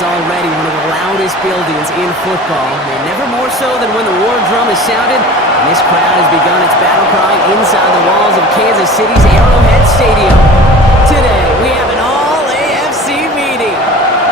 is already one of the loudest buildings in football, and never more so than when the war drum is sounded, and this crowd has begun its battle cry inside the walls of Kansas City's Arrowhead Stadium. Today, we have an all-AFC meeting.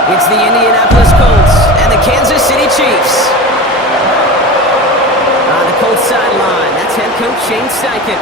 It's the Indianapolis Colts and the Kansas City Chiefs. On the Colts sideline, that's head coach Shane Steichen.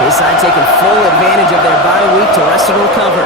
His side taking full advantage of their bye week to rest and recover.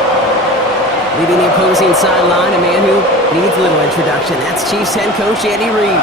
Leading the opposing sideline, a man who needs little introduction. That's Chiefs head coach Andy Reid.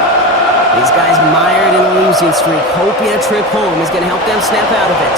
These guys mired in a losing streak, hoping a trip home is going to help them snap out of it.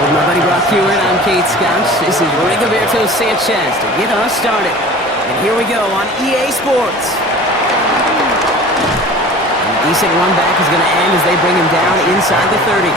With my buddy Brock Hewitt, I'm Kate Scotch. This is Rigoberto Sanchez to get us started. And here we go on EA Sports. And a decent run back is going to end as they bring him down inside the 30.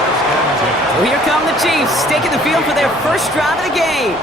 So here come the Chiefs, taking the field for their first drive of the game.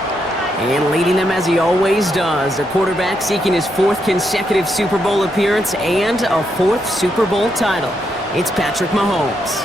And leading them as he always does, a quarterback seeking his fourth consecutive Super Bowl appearance and a fourth Super Bowl title. It's Patrick Mahomes.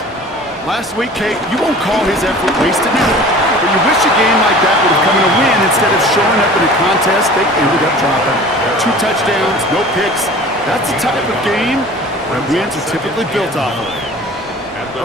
Last week, Kate, you won't call his effort wasted now, but you wish a game like that would have come in a win instead of showing up in a contest they ended up dropping. 2 touchdowns, no picks. That's the type of game that wins are typically built off of.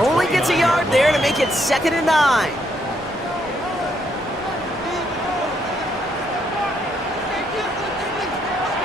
Only gets a yard there to make it 2nd and 9.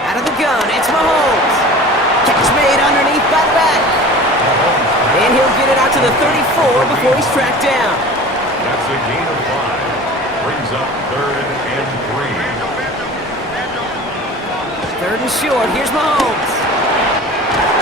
Out of the gun, it's Mahomes. Catch made underneath by the back. And he'll get it out to the 34 before he's tracked down. That's a gain of 5. Brings up 3rd and 3. 3rd and short, here's Mahomes.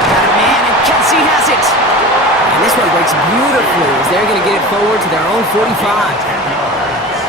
Got a man, and Kelsey has it. And this one breaks beautifully as they're going to get it forward to their own 45.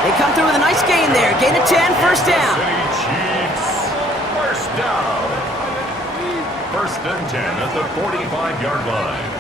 They come through with a nice gain there. Gain of 10, first down. First down. 1st and 10 at the 45-yard line.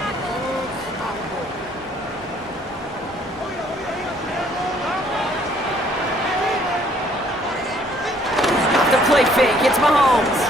Off the play fake, it's Mahomes.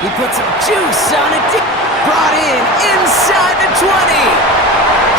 He puts some juice on it. Brought in inside the 20.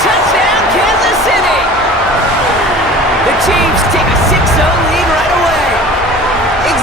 Touchdown, Kansas City. The Chiefs take a 6-0 lead right away.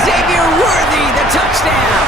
Xavier Worthy, the touchdown.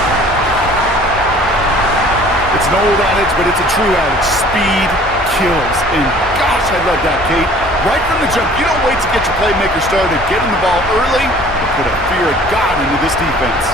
It's an old adage, but it's a true adage. Speed kills. And gosh, I love that, Kate. Right from the jump, you don't wait to get your playmaker started. Get him the ball early and put a fear of God into this defense.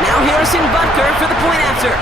Now Harrison Butker for the point after.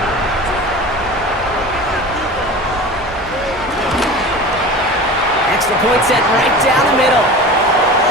Extra point set right down the middle.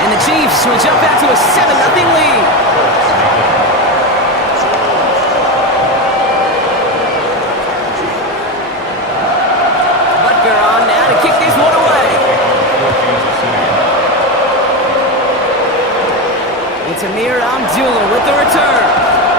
And the Chiefs will jump out to a 7-0 lead. Butker on now to kick this one away. It's Amir Abdullah with the return.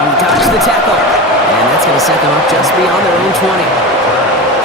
He dodged the tackle, and that's going to set them up just beyond their own 20.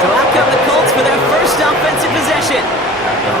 So out come the Colts for their first offensive possession.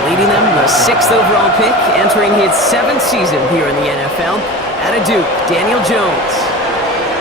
Leading them, the 6th overall pick, entering his 7th season here in the NFL, out of Duke, Daniel Jones.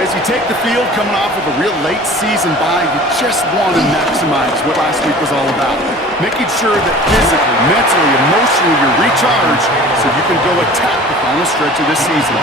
As you take the field coming off of a real late season bye, you just want to maximize what last week was all about. Making sure that physically, mentally, emotionally you're recharged so you can go attack the final stretch of this season.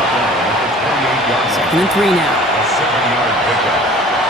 2nd and 3 now. A 7-yard pickup.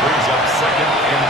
Brings up 2nd and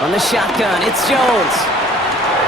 3. On the shotgun, it's Jones.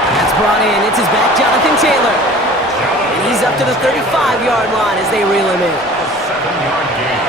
That's brought in. It's his back, Jonathan Taylor. And he's up to the 35-yard line as they reel him in. A 7-yard gain.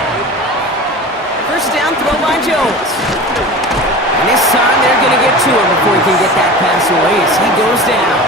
First down throw by Jones. And this time they're going to get to him before he can get that pass away as he goes down.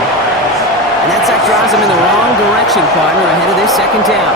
And that sack drives him in the wrong direction, partner, ahead of this 2nd down.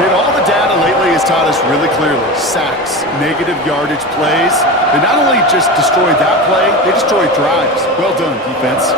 Kid, all the data lately has taught us really clearly, sacks, negative yardage plays, they not only just destroyed that play, they destroyed drives. Well done, defense.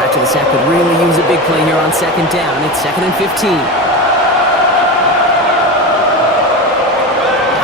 After the sack could really use a big play here on 2nd down. It's 2nd and 15.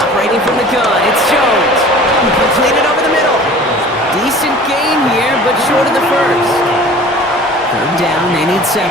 Operating from the gun, it's Jones. Completed over the middle. Decent gain here, but short of the first. 3rd down, they need 7.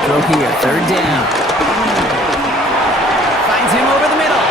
Throw here, 3rd down. Finds him over the middle.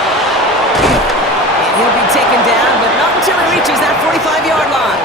And he'll be taken down, but not until he reaches that 45-yard line.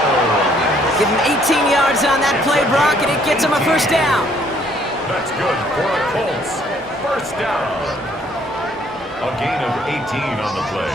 Give him 18 yards on that play, Brock, and it gets him a first down. That's good for a Colts. First down. A gain of 18 on the play.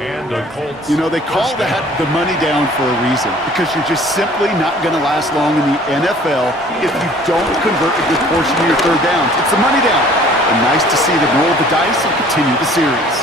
And the Colts. You know, they call that the money down for a reason, because you're just simply not going to last long in the NFL if you don't convert a good portion of your third downs. It's the money down. And nice to see them roll the dice and continue the series.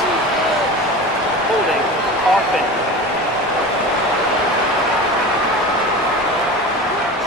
Holding offense.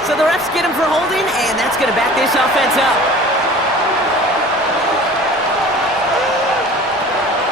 So the refs get him for holding, and that's going to back this offense up.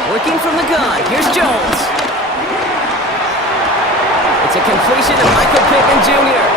Working from the gun, here's Jones. It's a completion to Michael Pittman Jr.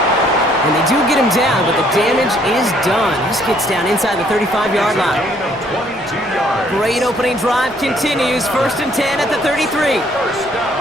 And they do get him down, but the damage is done. This gets down inside the 35-yard line. Gain of 22 yards. Great opening drive continues. 1st and 10 at the 33. First down.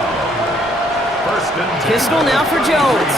First and 10. Pistol now for Jones.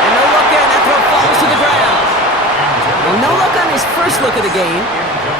And no look there, and that throw falls to the ground. Well, no luck on his first look of the game,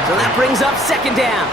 so that brings up 2nd down.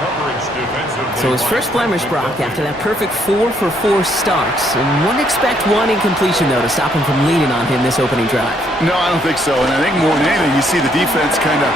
So his first blemish, Brock, after that perfect 4 for 4 starts. And wouldn't expect one incompletion, though, to stop him from leaning on him this opening drive. No, I don't think so. And I think more than anything, you see the defense kind of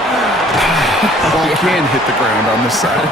ball can hit the ground on this side.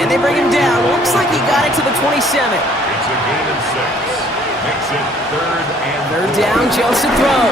And they bring him down. Looks like he got it to the 27. It's a gain of 6. Makes it 3rd and 3rd down, Jones to throw.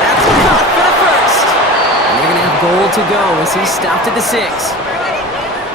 That's a cut for the first. And they're going to have goal to go as he's stopped at the 6.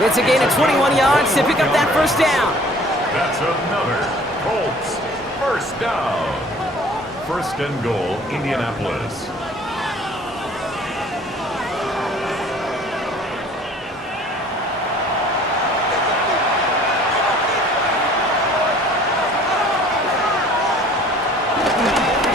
It's a gain of 21 yards to pick up that 1st down. That's another Colts first down. 1st and goal, Indianapolis.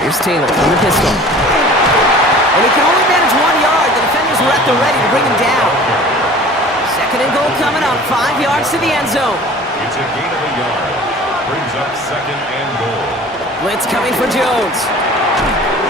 Here's Taylor from the pistol. And he can only manage 1 yard. The defenders were at the ready to bring him down. 2nd and goal coming up. 5 yards to the end zone. It's a gain of a yard. Brings up 2nd and goal. Blitz coming for Jones.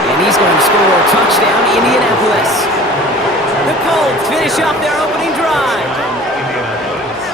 And he's going to score a touchdown, Indianapolis. The Colts finish up their opening drive. Indianapolis.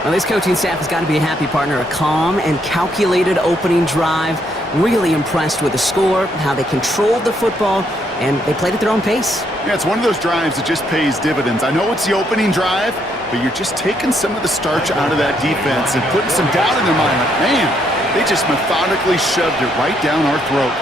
Well, this coaching staff has got to be a happy partner. A calm and calculated opening drive. Really impressed with the score, how they controlled the football, and they played at their own pace. Yeah, it's one of those drives that just pays dividends. I know it's the opening drive, but you're just taking some of the starch out of that defense and putting some doubt in their mind. Like, man, they just methodically shoved it right down our throat.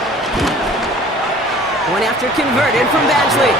Point after converted from Badgley.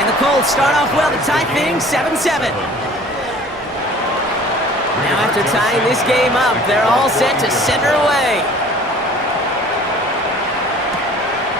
And the Colts start off well to tie things 7-7. Now after tying this game up, they're all set to center away.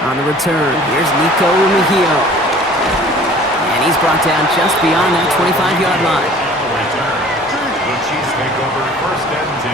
On the return, here's Nico Mejio. And he's brought down just beyond that 25-yard line. The Chiefs take over 1st and 10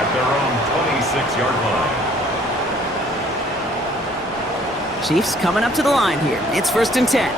at their own 26-yard line. Chiefs coming up to the line here. It's 1st and 10.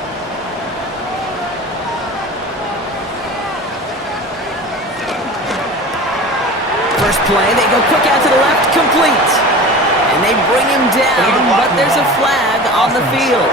First play, they go quick out to the left, complete. And they bring him down, but there's a flag on the field.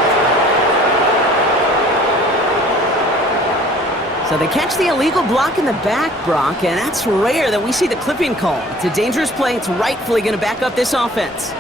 So they catch the illegal block in the back, Brock, and that's rare that we see the clipping call. It's a dangerous play. It's rightfully going to back up this offense.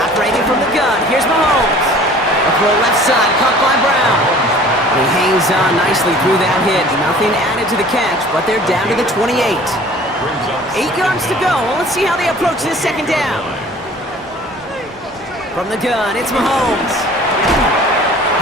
Operating from the gun, here's Mahomes. A throw left side, caught by Brown. He hangs on nicely through that hit. Nothing added to the catch, but they're down to the 28. 8 yards to go. Well, let's see how they approach this 2nd down. From the gun, it's Mahomes.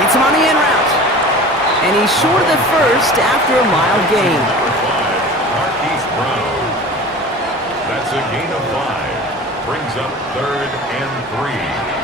Hits him on the in route. And he's short of the first after a mild gain. Marquise Brown. That's a gain of 5. Brings up 3rd and 3.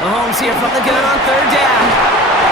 Mahomes here from the gun on 3rd down.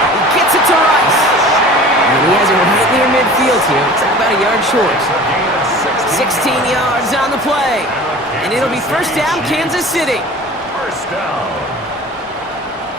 He gets it to Rice. And he has it right near midfield here. It's about a yard short. 16 yards on the play. And it'll be 1st down, Kansas City. First down.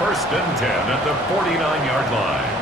1st and 10 at the 49-yard line.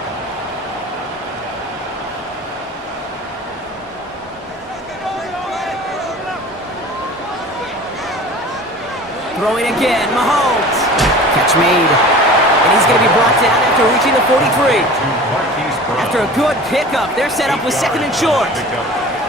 Throwing again, Mahomes. Catch made. And he's going to be brought down after reaching the 43. After a good pickup, they're set up with 2nd and short.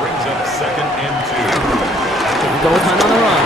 Brings up 2nd and 2. Go with Hunt on the run.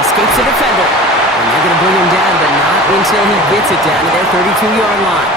Escapes the defender. And they're going to bring him down, but not until he gets it down to their 32-yard line.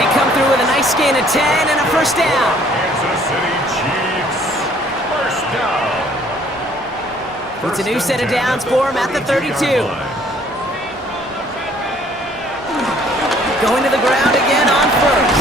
They come through with a nice gain of 10 and a first down. Kansas City Chiefs, first down. It's a new set of downs for him at the 32. Going to the ground again on first.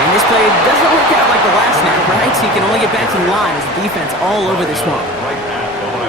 And this play doesn't work out like the last snap, right? So you can only get back to the line as the defense all over this one.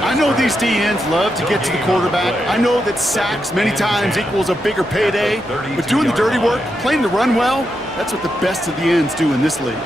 I know these DNs love to get to the quarterback. I know that sacks many times equals a bigger payday. But doing the dirty work, playing the run well, that's what the best of the ends do in this league.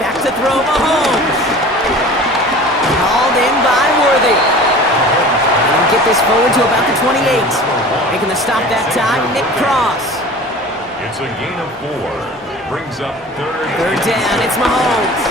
Back to throw Mahomes. Hauled in by Worthy. And get this forward to about the 28. Making the stop that time, Nick Cross. It's a gain of 4. Brings up Third down, it's Mahomes.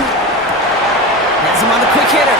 Has him on the quick hitter.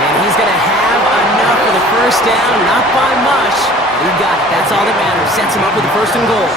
And he's going to have enough for the first down, not by much. He got it. That's all that matters. Sets him up with the first and goal.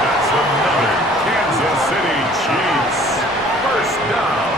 That's another Kansas City Chiefs. First down.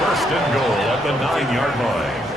First and goal at the 9-yard line.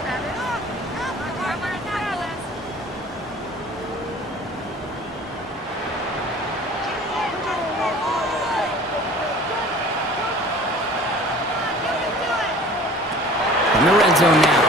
In the red zone now.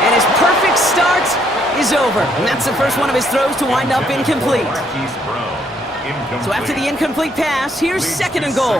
And his perfect start is over. And that's the first one of his throws to wind up incomplete. So after the incomplete pass, here's second and goal.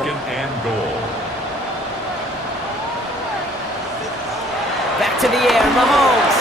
Back to the air, Mahomes.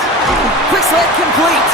Quick slant complete.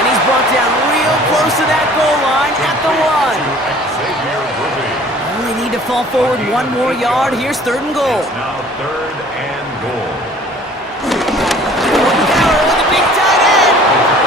And he's brought down real close to that goal line at the 1. Only need to fall forward one more yard. Here's third and goal. It's now third and goal. Power with a big tight end.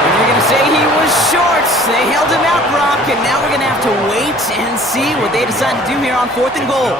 And you're going to say he was short. They held him out, Brock, and now we're going to have to wait and see what they decide to do here on fourth and goal.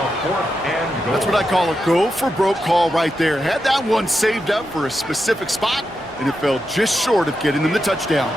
That's what I call a go-for-broke call right there. Had that one saved up for a specific spot, and it fell just short of getting them the touchdown.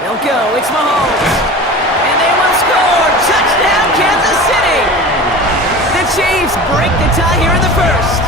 They'll go. It's Mahomes. And they will score. Touchdown, Kansas City. The Chiefs break the tie here in the first.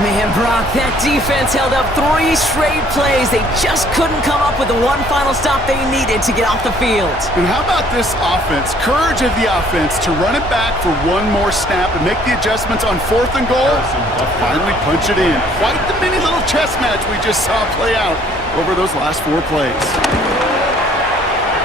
Man, Brock, that defense held up 3 straight plays. They just couldn't come up with the one final stop they needed to get off the field. And how about this offense? Courage of the offense to run it back for one more snap and make the adjustments on fourth and goal to finally punch it in. Quite the mini little chess match we just saw play out over those last 4 plays.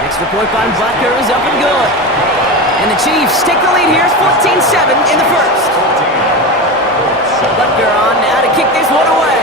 Extra point by Butker is up and good. And the Chiefs take the lead here. It's 14-7 in the first. Butker on now to kick this one away.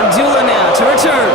Abdullah now to return.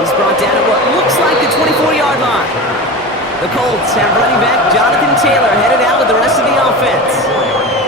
He's brought down at what looks like the 24-yard line. The Colts have running back Jonathan Taylor headed out with the rest of the offense.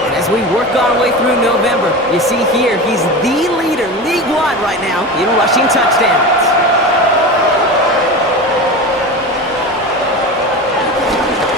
And as we work our way through November, you see here he's the leader league-wide right now in rushing touchdowns.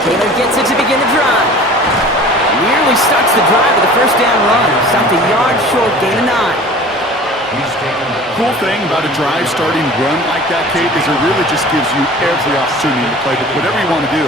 Taylor gets it to begin the drive. Nearly starts the drive with a first down run. Stopped a yard short, gain of 9. Cool thing about a drive starting run like that, Kate, is it really just gives you every opportunity to play with whatever you want to do.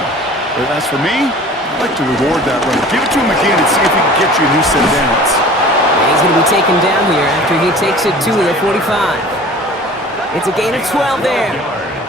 But as for me, I'd like to reward that run. Give it to him again and see if he can get you a new set of downs. And he's going to be taken down here after he takes it to the 45. It's a gain of 12 there.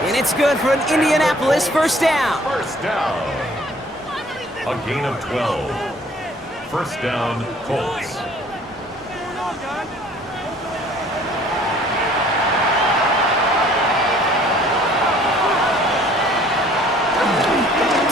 And it's good for an Indianapolis first down. First down. A gain of 12. First down, Colts.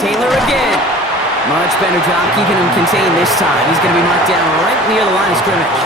Taylor again. Much better job keeping him contained this time. He's going to be marked down right near the line of scrimmage.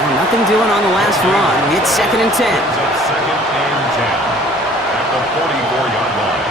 And nothing doing on the last run. It's second and 10. Second and 10 at the 44-yard line.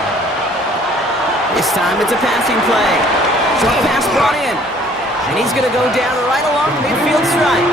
This time it's a passing play. Short pass brought in. And he's going to go down right along the midfield stripe.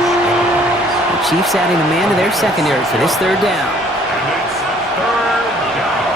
The Chiefs adding a man to their secondary for this third down. And it's third down.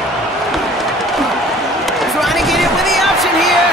Trying to get it with the option here.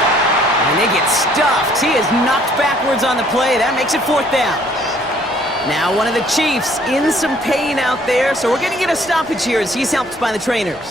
And they get stuffed. He is knocked backwards on the play. That makes it fourth down. Now one of the Chiefs in some pain out there, so we're going to get a stoppage here as he's helped by the trainers.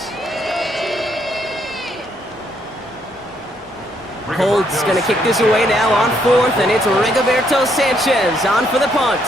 Colts going to kick this away now on fourth, and it's Rigoberto Sanchez on for the punt.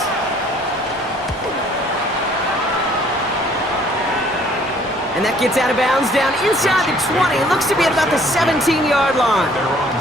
And that gets out of bounds down inside the 20. It looks to be at about the 17-yard line. They're on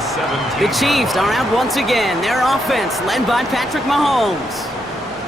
17. The Chiefs are out once again. Their offense led by Patrick Mahomes.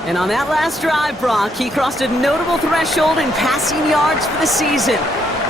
And on that last drive, Brock, he crossed a notable threshold in passing yards for the season.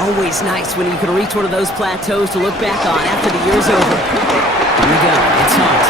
Always nice when you can reach one of those plateaus to look back on after the year's over. Here we go. It's Hunt.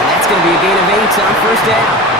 And that's going to be a gain of 8 on first down.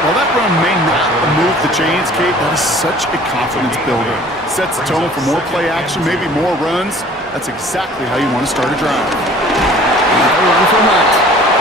While that run may not move the chains, Kate, that is such a confidence builder. Sets the tone for more play action, maybe more runs. That's exactly how you want to start a drive. Another run for Hunt.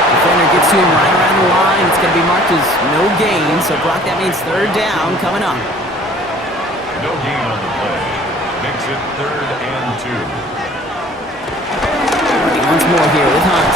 Defender gets to him right around the line. It's going to be marked as no gain, so Brock, that means third down coming up. No gain on the play. Makes it 3rd and 2. Once more here with Hunt.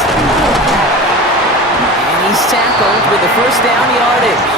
And he's tackled with the first down yardage.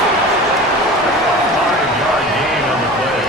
5-yard gain on the play.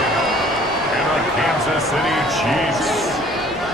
And the Kansas City Chiefs.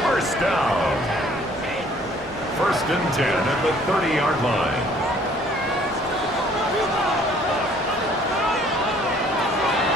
First down. 1st and 10 at the 30-yard line.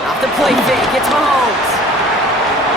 Off the play fake, it's Mahomes.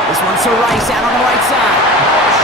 This one's to Rice out on the right side.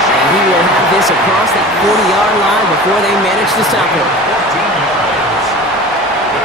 And he will have this across that 40-yard line before they manage to stop him. 14 yards.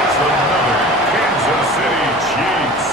It's another Kansas City Chiefs.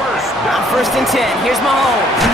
First On down. 1st and 10, here's Mahomes.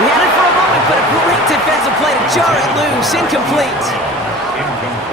He had it for a moment, but a great defensive play to jar it loose. Incomplete.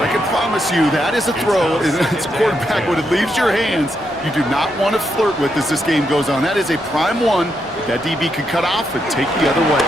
I can promise you that is a throw. It's a quarterback when it leaves your hands. You do not want to flirt with as this game goes on. That is a prime one that DB could cut off and take the other way.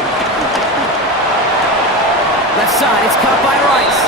Left side, it's caught by Rice.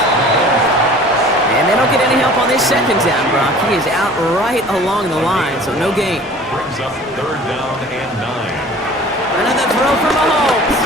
And they don't get any help on this second down, Brock. He is out right along the line, so no gain. Brings up 3rd down and 9. Another throw for Mahomes.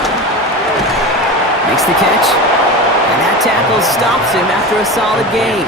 Makes the catch. And that tackle stops him after a solid gain.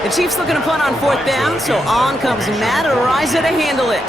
The Chiefs looking to punt on 4th down, so on comes Matt Arrowhead to handle it.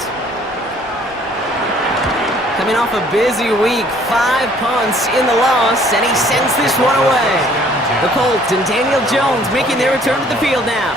Coming off a busy week, 5 punts in the loss, and he sends this one away. The Colts and Daniel Jones making their return to the field now.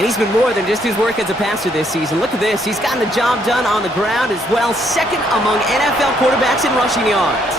And he's been more than just his work as a passer this season. Look at this. He's gotten the job done on the ground as well, 2nd among NFL quarterbacks in rushing yards.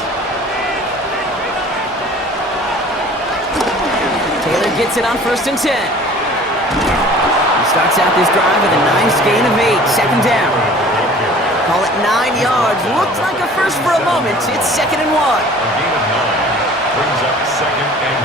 Taylor gets it on 1st and 10. He starts out this drive with a nice gain of 8, 2nd down. Call it 9 yards. Looked like a first for a moment. It's 2nd and 1. A gain of 9 brings up 2nd and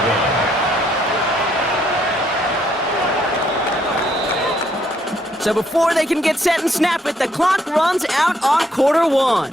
1. So before they can get set and snap it, the clock runs out on quarter 1.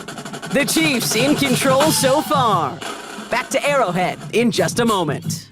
The Chiefs in control so far. Back to Arrowhead in just a moment.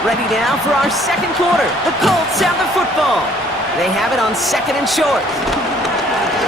Ready now for our second quarter. The Colts have the football. They have it on 2nd and short.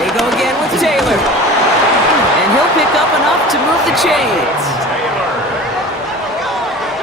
They go again with Taylor. And he'll pick up enough to move the chains. Taylor.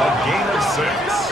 A gain of 6.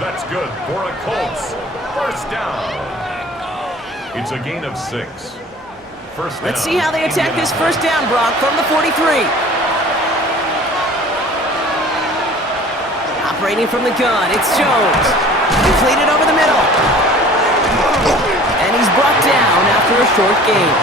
That's good for a Colts. First down. It's a gain of 6. First down. Let's see how they attack this first down, Brock, from the 43. Operating from the gun, it's Jones. Completed over the middle. And he's brought down after a short gain.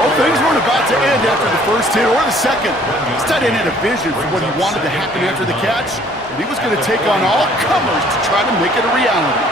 Well, things weren't about to end after the first hit or the second. This tight end had a vision for what he wanted to happen after the catch, and he was going to take on all comers to try to make it a reality.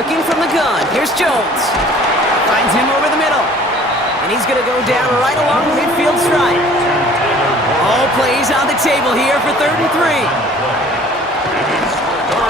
Working from the gun, here's Jones. Finds him over the middle. And he's going to go down right along the midfield stripe. All plays on the table here for 3rd and 3.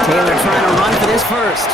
Taylor trying to run for this first.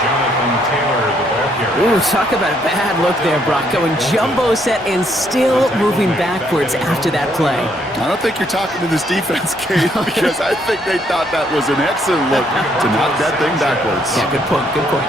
Jonathan Taylor, the ball carrier. Ooh, talk about a bad look there, Brock. Going jumbo set and still moving backwards after that play. I don't think you're talking to this defense, Kate, because I think they thought that was an excellent look to knock that thing backwards. Yeah, good point, good point.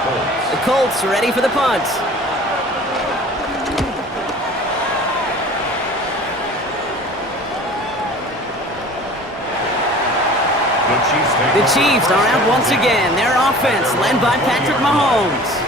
The Colts ready for the punt. The Chiefs are out once again. Their offense led by Patrick Mahomes.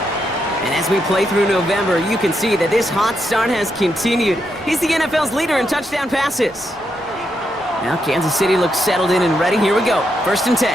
And as we play through November, you can see that this hot start has continued. He's the NFL's leader in touchdown passes. Now Kansas City looks settled in and ready. Here we go. 1st and 10.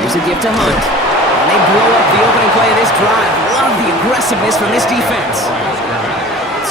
Here's a gift to Hunt. And they blow up the opening play of this drive. Love the aggressiveness from this defense.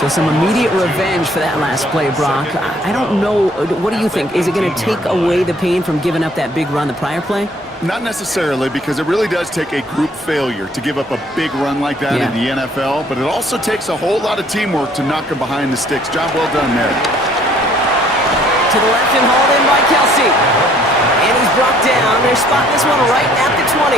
So some immediate revenge for that last play, Brock. I don't know. What do you think? Is it going to take away the pain from giving up that big run the prior play? Not necessarily, because it really does take a group failure to give up a big run like that in the NFL, but it also takes a whole lot of teamwork to knock them behind the sticks. Job well done there. To the left and hauled in by Kelsey. And he's brought down. They're spotting this one right at the 20.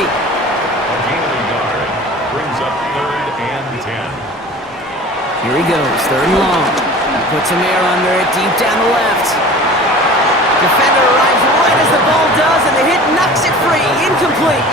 A gain of a yard brings up 3rd and 10. Here he goes, 3rd and long. Puts some air under it, deep down the left. Defender arrives right as the ball does, and the hit knocks it free. Incomplete.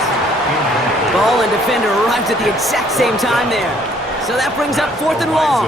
Ball and defender arrived at the exact same time there. So that brings up 4th and long.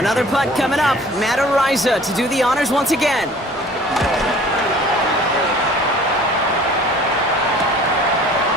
Another punt coming up. Matt Ariza to do the honors once again.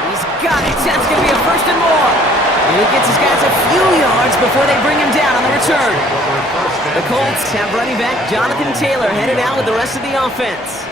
He's got it. That's going to be a 1st and more. And he gets his guys a few yards before they bring him down on the return. The Colts have running back Jonathan Taylor headed out with the rest of the offense.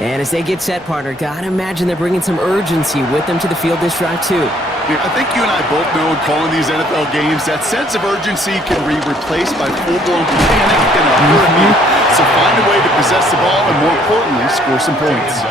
And as they get set, partner, gotta imagine they're bringing some urgency with them to the field this drive, too. Yeah, I think you and I both know in calling these NFL games, that sense of urgency can be replaced by full-blown panic in a heartbeat. So find a way to possess the ball and, more importantly, score some points.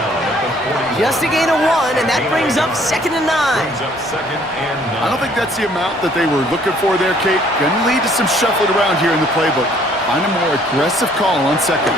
Just a gain of 1, and that brings up 2nd and 9. I don't think that's the amount that they were looking for there, Kate. Gonna lead to some shuffling around here in the playbook. Find a more aggressive call on 2nd.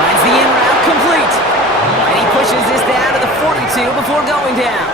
Finds the in route complete. And he pushes this down to the 42 before going down.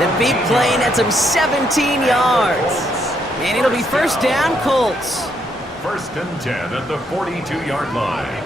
The big play nets him 17 yards. And it'll be 1st down, Colts. 1st and 10 at the 42-yard line.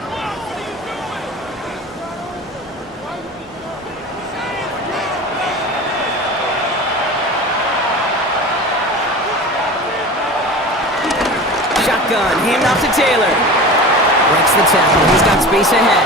Shotgun, hand off to Taylor. Breaks the tackle, he's got space ahead.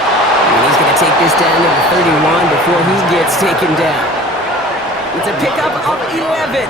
And he's going to take this down to the 31 before he gets taken down. It's a pickup of 11.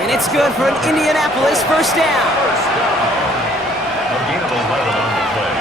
And it's good for an Indianapolis 1st down. A gain of 11 on the play.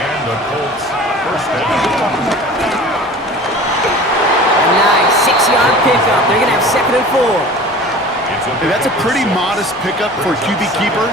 And the Colts 1st down. A nice 6-yard pickup. They're going to have 2nd and 4. Hey, that's a pretty modest pickup for a QB keeper.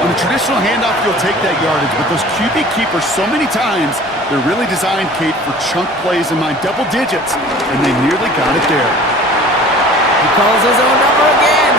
On a traditional handoff, you'll take that yardage, but those QB keepers, so many times, they're really designed, Kate, for chunk plays in my double digits, and they nearly got it there. He calls his own number again.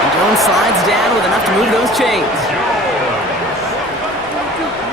And Jones slides down with enough to move those chains.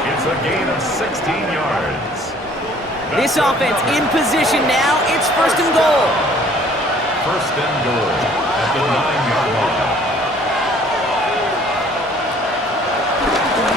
It's a gain of 16 yards. This offense in position now. It's 1st and goal. 1st and goal at the 9-yard line.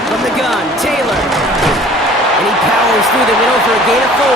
From the gun, Taylor. And he powers through the middle for a gain of 4.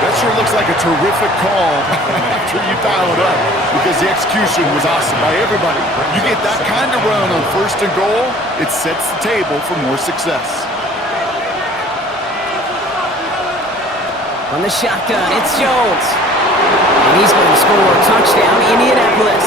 That sure looks like a terrific call after you dial it up, because the execution was awesome by everybody. You get that kind of run on 1st and goal, it sets the table for more success. On the shotgun, it's Jones. And he's going to score a touchdown, Indianapolis.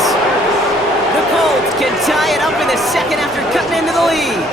The Colts can tie it up in the 2nd after cutting into the lead.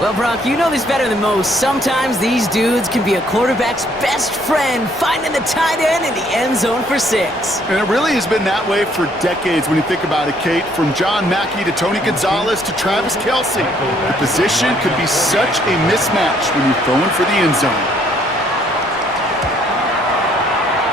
Well, Brock, you know this better than most. Sometimes these dudes can be a quarterback's best friend, finding the tight end in the end zone for 6. And it really has been that way for decades when you think about it, Kate. From John Mackey to Tony Gonzalez to Travis Kelce. The position could be such a mismatch when you're throwing for the end zone.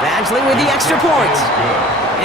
Badgley with the extra point.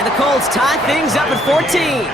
And the Colts tie things up at 14.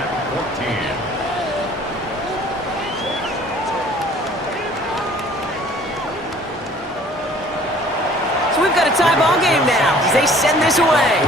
a tie ball game now as they send this away.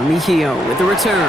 Mejio with the return.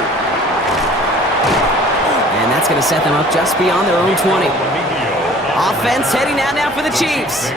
And that's going to set them up just beyond their own 20. Offense heading out now for the Chiefs.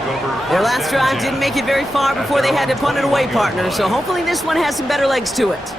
Their last drive didn't make it very far before they had to punt it away, partner, so hopefully this one has some better legs to it.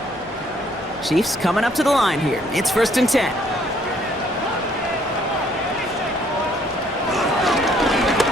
Chiefs coming up to the line here. It's 1st and 10.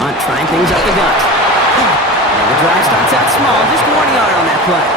Hunt trying things up the gut. And the drive starts out small, just 1 yard on that play.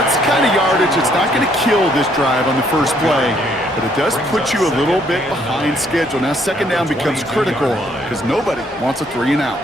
That's the kind of yardage that's not going to kill this drive on the first play, but it does put you a little bit behind schedule. Now 2nd down becomes critical because nobody wants a 3 and out.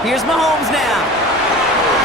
Here's Mahomes now.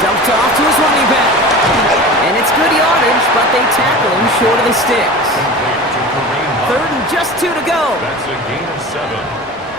Dumped off to his running back. And it's good yardage, but they tackle him short of the sticks. 3rd and just 2 to go. That's a gain of 7.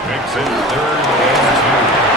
Makes it 3rd and 2.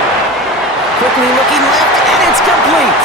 Quickly looking left, and it's complete.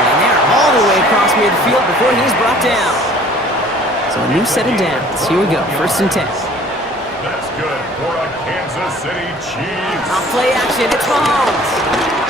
And they're all the way across midfield before he's brought down. So a new set of downs. Here we go, 1st and 10. That's good for a Kansas City Chiefs. Off play action, it's Mahomes.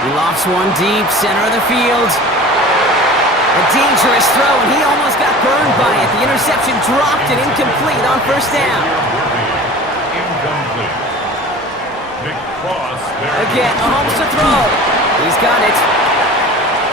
He lofts one deep, center of the field. A dangerous throw, and he almost got burned by it. The interception dropped and incomplete on 1st down. Incomplete. Big cross there. Again, Mahomes to throw. He's got it.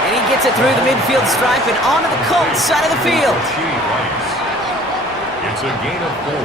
And he gets it through the midfield stripe and onto the Colts side of the field. It's a gain of 4.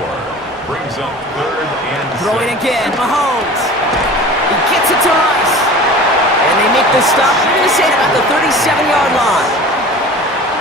Brings up 3rd and 6. Throwing again, Mahomes. He gets it to Rice. And they make the stop. I'm going to say it about the 37-yard line.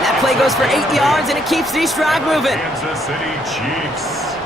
That play goes for 8 yards, and it keeps this drive moving. Kansas City Chiefs.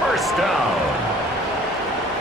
1st down.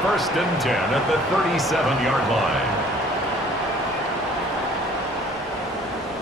1st and 10 at the 37-yard line.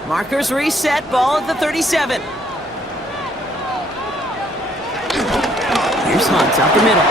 Markers reset, ball at the 37. Here's Hunt up the middle.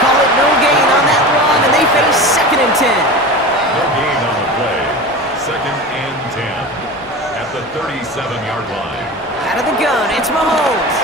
Call it no gain on that run, and they face 2nd and 10. No gain on the play. 2nd and 10 at the 37-yard line. Out of the gun, it's Mahomes.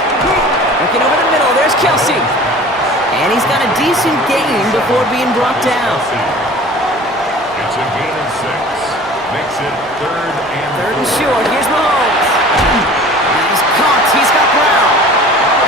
Looking over the middle, there's Kelsey. And he's got a decent gain before being brought down. It's a gain of 6. Makes it 3rd and 3rd and short, here's Mahomes. He's caught, he's got Brown.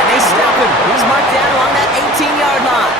And they stop him. He's marked down along that 18-yard line.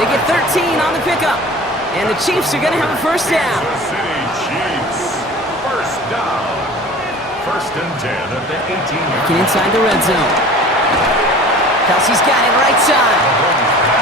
They get 13 on the pickup. And the Chiefs are going to have a 1st down. Kansas City Chiefs. 1st down. 1st and 10 at the 18-yard Get inside the red zone. Kelsey's got it right side.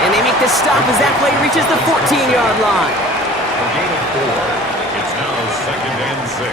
And they make the stop as that play reaches the 14-yard line. A gain of 4. It's now 2nd and 6.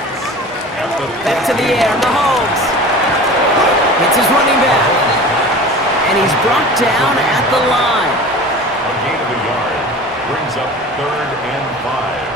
At the Back to the air, Mahomes. Hits his running back. And he's brought down at the line. A gain of a yard. Brings up 3rd and 5.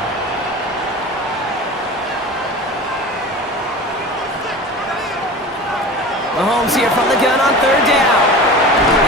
Mahomes here from the gun on 3rd down.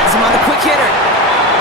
Has him on the quick hitter.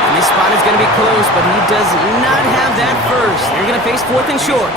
And this spot is going to be close, but he does not have that first. They're going to face 4th and short.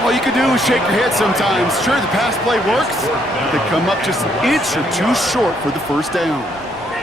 All you can do is shake your head sometimes. Sure, the pass play works, but they come up just an inch or 2 short for the 1st down.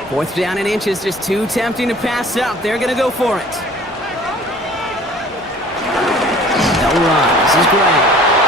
4th down and inches, just too tempting to pass up. They're going to go for it. They'll run. This is great.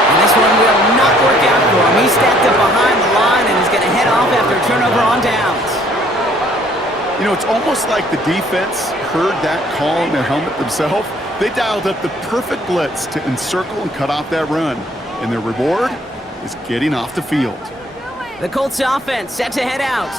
And this one will not work out for him. He's stacked up behind the line and is going to head off after a turnover on downs. You know, it's almost like the defense heard that call in their helmet themselves. They dialed up the perfect blitz to encircle and cut off that run. And their reward is getting off the field. The Colts offense set to head out.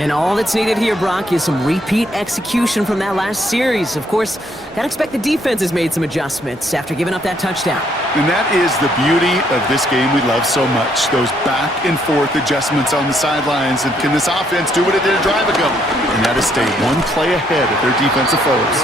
And all that's needed here, Brock, is some repeat execution from that last series. Of course, gotta expect the defense has made some adjustments after giving up that touchdown. And that is the beauty of this game we love so much. Those back and forth adjustments on the sidelines. And can this offense do what it did a drive ago? And that is stay one play ahead of their defensive foes.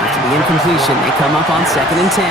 After the incompletion, they come up on 2nd and 10.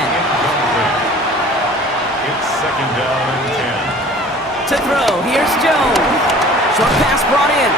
It's 2nd down and 10. To throw, here's Jones. Short pass brought in.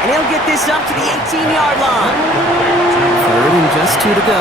And he'll get this up to the 18-yard line. 3rd and just 2 to go.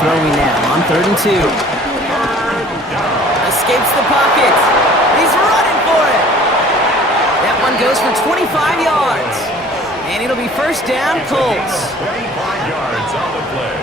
Throwing now on 3rd and 2. Escapes the pocket. He's running for it. That one goes for 25 yards. And it'll be first down, It's a Colts. gain of 25 yards on the play.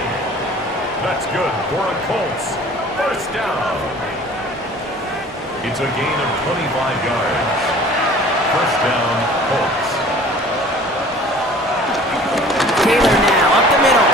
That's good for a Colts first down. It's a gain of 25 yards. First down, Colts. Taylor now, up the middle.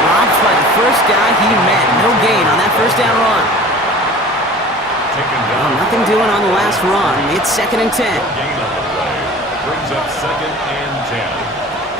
Dropped by the first guy he met. No gain on that first down run. Taken Well, down. nothing doing on the last run. It's 2nd and 10. Gain on the play. Brings up 2nd and 10.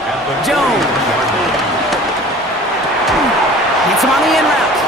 At the Jones. 23-yard line. Hits him on the in route.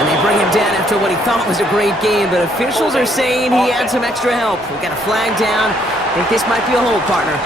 And they bring him down after what he thought was a great game, but officials are saying he had some extra help. We got a flag down. Think this might be a hold, partner.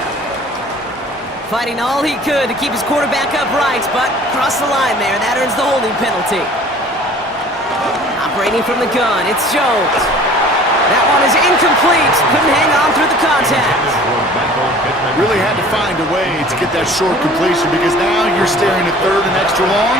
Fighting all he could to keep his quarterback upright, but crossed the line there. That earns the holding penalty. Operating from the gun, it's Jones. That one is incomplete. Couldn't hang on through the contact. Really had to find a way to get that short completion because now you're staring at 3rd and extra long.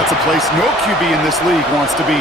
That's a place no QB in this league wants to be.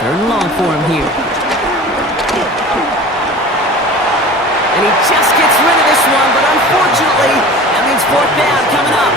3rd and long for him here. And he just gets rid of this one, but unfortunately, that means 4th down coming up.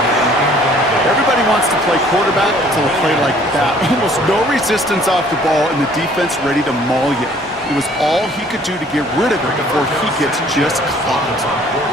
Everybody wants to play quarterback until a play like that. Almost no resistance off the ball and the defense ready to maul you. It was all he could do to get rid of it before he gets just caught.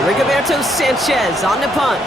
Rigoberto Sanchez on the punt.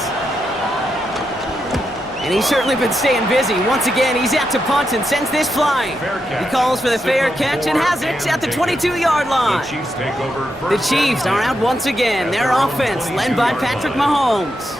And he's certainly been staying busy. Once again, he's out to punt and sends this flying. He calls for the fair catch and has it at the 22-yard line. The Chiefs are out once again. Their offense led by Patrick Mahomes.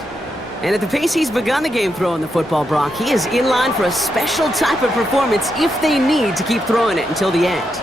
And at the pace he's begun the game throwing the football, Brock, he is in line for a special type of performance if they need to keep throwing it until the end.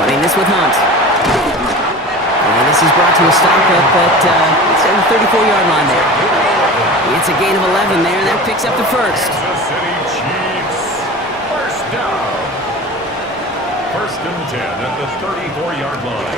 Running this with Hunt. And this is brought to a stop up at the 34-yard line there. It's a gain of 11 there, and that picks up the first. Kansas City Chiefs. First down. 1st and 10 at the 34-yard line.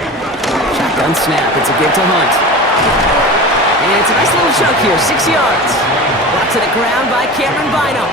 Shotgun snap. It's a give to Hunt. And it's a nice little chunk here, 6 yards. Brought to the ground by Cameron Bynum.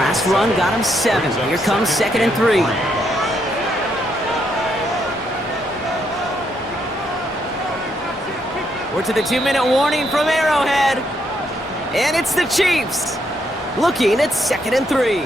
Last run got him 7. Here comes 2nd and 3. We're to the 2-minute warning from Arrowhead. And it's the Chiefs looking at 2nd and 3.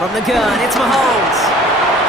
From the gun, it's Mahomes.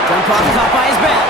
Dump off caught by his back.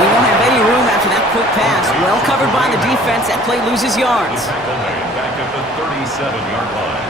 He won't have any room after that quick pass. Well covered by the defense. That play loses yards. Back at the 37-yard line.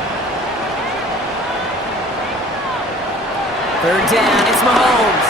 3rd down, it's Mahomes.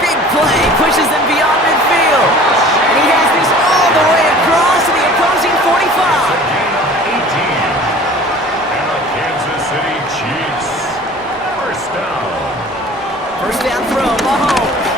Big play, pushes them beyond midfield. And he has this all the way across to the opposing 45. Gain of 18. And the Kansas City Chiefs. First down. First down throw, Mahomes.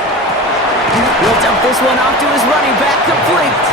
He'll dump this one off to his running back, complete.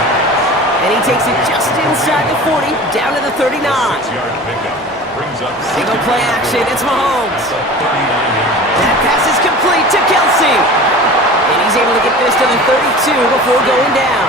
And he takes it just inside the 40, down to the 39. 6-yard pickup. Brings up Single play action, it's Mahomes. the 39-yard line. That pass is complete to Kelsey. And he's able to get this to the 32 before going down.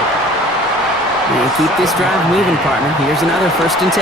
And keep this drive moving, partner. Here's another 1st and 10.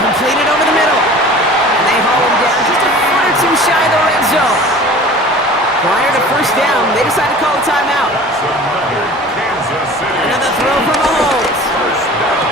Completed over the middle. And they haul him down just a foot or two shy of the red zone. Prior to 1st down, they decide to call a timeout. That's another Kansas City. Another throw for Mahomes. First down.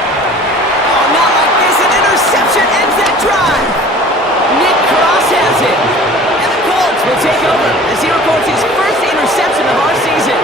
Oh, not like this. An interception ends that drive. Nick Cross has it. And the Colts will take over as he records his first interception of our season.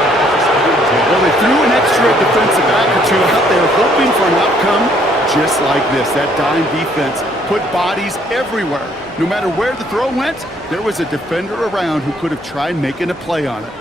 Well, they threw an extra defensive back or two out there hoping for an outcome just like this. That dime defense put bodies everywhere. No matter where the throw went, there was a defender around who could have tried making a play on it.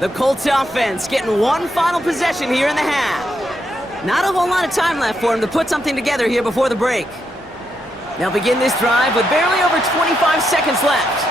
The Colts offense getting one final possession here in the half. Not a whole lot of time left for him to put something together here before the break. They'll begin this drive with barely over 25 seconds left.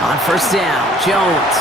On 1st down, Jones.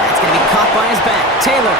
That's going to be caught by his back. Taylor.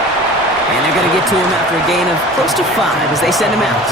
And they're going to get to him after a gain of close to 5 as they send him out.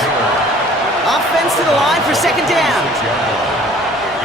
Offense to the line for 2nd down.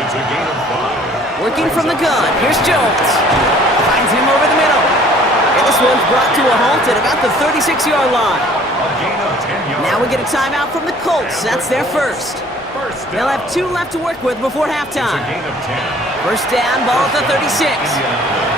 It's a gain of 5. Working from the gun. Here's Jones. Finds him over the middle. And this one's brought to a halt at about the 36-yard line. A gain of 10 yards. Now we get a timeout from the Colts. That's their first. First down. They'll have 2 left to work with before It's a halftime. gain of 10. First down, ball at the 36. Indianapolis.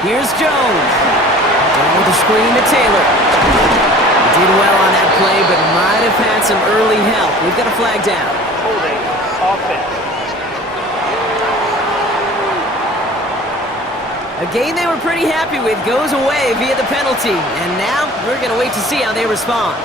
Here's Jones. Down with the screen to Taylor. He did well on that play, but might have had some early help. We've got a flag down. Holding. Offense. A game they were pretty happy with goes away via the penalty. And now we're going to wait to see how they respond.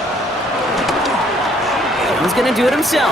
He's going to do it himself.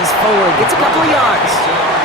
He's forward, gets a couple of yards.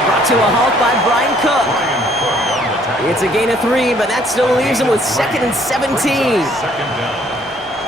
Brought to a halt by Brian Cook. Brian Cook on the tackle. It's a gain of 3, but that still leaves him with 2nd and 17. Second down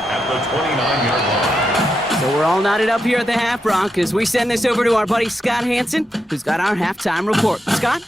at the 29-yard line. So we're all knotted up here at the half, Bronc, as we send this over to our buddy Scott Hansen, who's got our halftime report. Scott?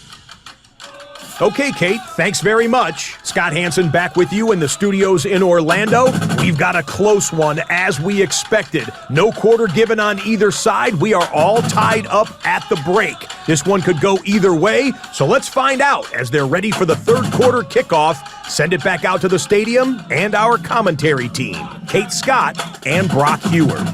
Okay, Kate, thanks very much. Scott Hansen back with you in the studios in Orlando. We've got a close one, as we expected. No quarter given on either side. We are all tied up at the break. This one could go either way, so let's find out as they're ready for the third quarter kickoff. Send it back out to the stadium and our commentary team, Kate Scott and Brock Hewer.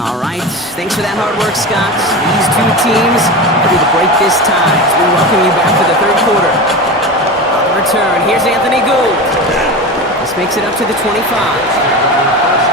All right, thanks for that hard work, Scott. These two teams ready to break this tie as we welcome you back for the third quarter. On the return, here's Anthony Gould. This makes it up to the 25.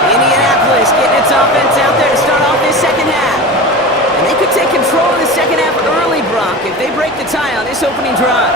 Indianapolis getting its offense out there to start off this second half. And they could take control of the second half early, Brock, if they break the tie on this opening drive.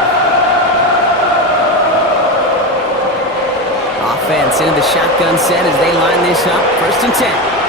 Offense into the shotgun set as they line this up. First and 10.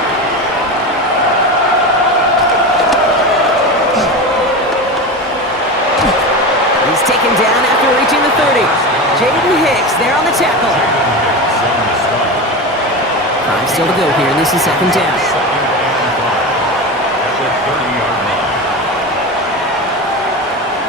Taken down after reaching the 30. Jaden Hicks there on the tackle. Time still to go here, and this is second down. Second and 5 at the 30-yard line.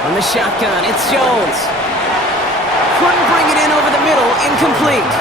From the shotgun, it's Jones. Couldn't bring it in over the middle, incomplete.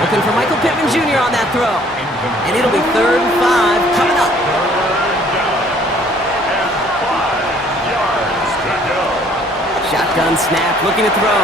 Looking for Michael Pittman Jr. on that throw. And it'll be 3rd and 5 coming up. Shotgun snap, looking to throw.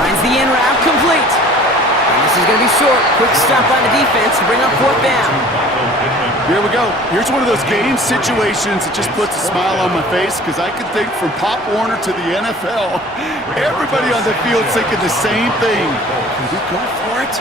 Finds the in route, complete. And this is going to be short. Quick stop by the defense to bring up 4th down. Here we go. Here's one of those game situations that just puts a smile on my face because I can think from Pop Warner to the NFL. Everybody on the field thinking the same thing. Can we go for it?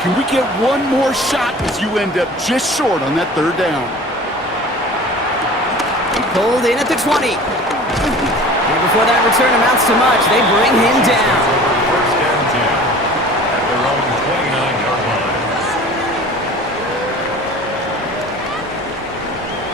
Can we get one more shot as you end up just short on that 3rd down? Pulled in at the 20. And before that return amounts to much, they bring him down. First and 10 at their own 29-yard line.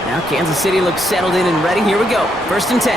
Now Kansas City looks settled in and ready. Here we go. First and 10.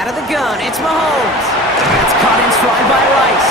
Out of the gun, it's Mahomes. That's caught in stride by Rice.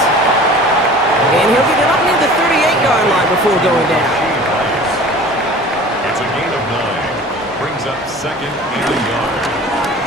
And he'll get it up near the 38-yard line before going down. It's a gain of 9. Brings up second and a yard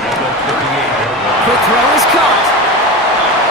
at the 38-yard line. Quick throw is caught.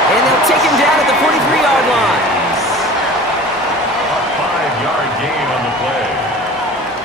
And they'll take him down at the 43-yard line. A 5-yard gain on the play.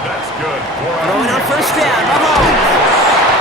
That's good. Throwing on first down, Mahomes.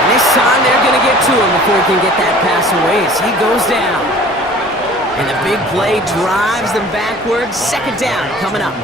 And this time they're going to get to him before he can get that pass away as he goes down. And the big play drives them backwards. Second down coming up.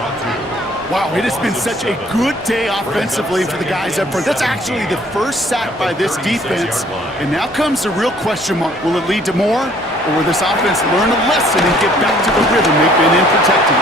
Wow, it has been such a good day offensively for the guys up front. That's actually the first sack by this defense. And now comes the real question mark. Will it lead to more? Or will this offense learn a lesson and get back to the rhythm they've been in protecting?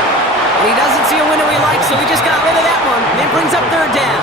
He doesn't see a window he likes, so he just got rid of that one. And it brings up 3rd down.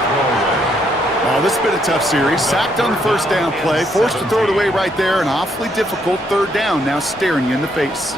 Oh, this has been a tough series. Sacked on the first down play, forced to throw it away right there. An awfully difficult 3rd down now staring you in the face.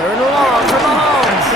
3rd and long for Mahomes.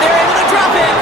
They're able to drop him.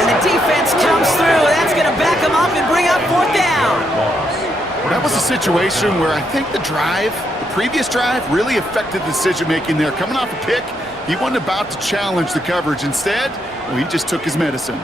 And the defense comes through. That's going to back him up and bring up 4th down. Well, that was a situation where I think the previous drive, really affected the decision-making there. Coming off a pick, he wasn't about to challenge the coverage. Instead, well, he just took his medicine.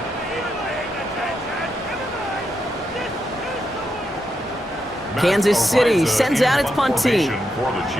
Kansas City sends out its punt team.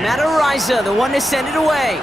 MADDEN, the one to send it away.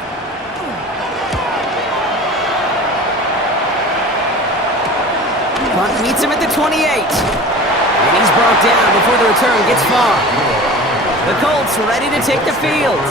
Punt meets him at the 28. And he's brought down before the return gets far. The Colts ready to take the field.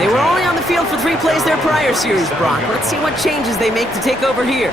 They were only on the field for 3 plays their prior series, Brock. Let's see what changes they make to take over here.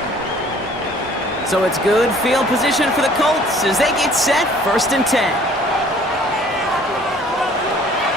So it's good field position for the Colts as they get set, 1st and 10.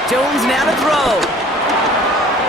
Jones now to throw.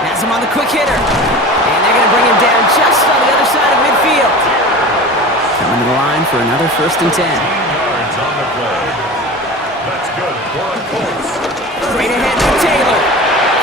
Has him on the quick hitter. And they're going to bring him down just on the other side of midfield. Coming to the line for another 1st and 10. 10 yards on the play. That's good for a Colts. Straight ahead to Taylor.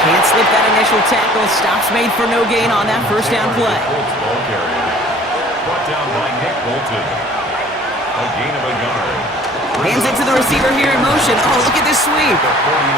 Can't slip that initial tackle. Stops made for no gain on that first down play. Colts ball carrier. Brought down by Nick Bolton. A gain of a yard. Hands it to the receiver here in motion. Oh, look at this sweep.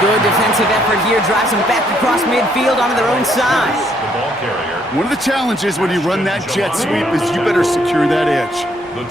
Good defensive effort here. Drives them back across midfield onto their own side. The ball carrier. One of the challenges when you run that jet sweep is you better secure that edge.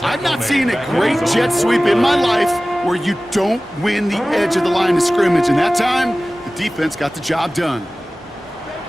I've not seen a great jet sweep in my life where you don't win the edge of the line of scrimmage. And that time, the defense got the job done.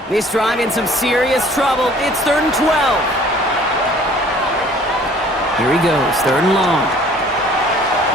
This drive in some serious trouble. It's 3rd and 12. Here he goes, 3rd and long.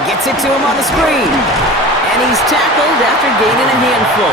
Gets it to him on the screen. And he's tackled after gaining a handful.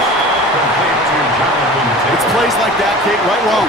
It's plays like that, Kate, right wrong.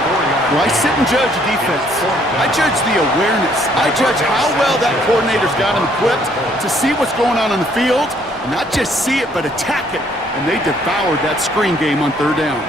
Where I sit and judge a defense. I judge the awareness. I judge how well that coordinator's got him equipped to see what's going on the field. Not just see it, but attack it. And they devoured that screen game on 3rd down.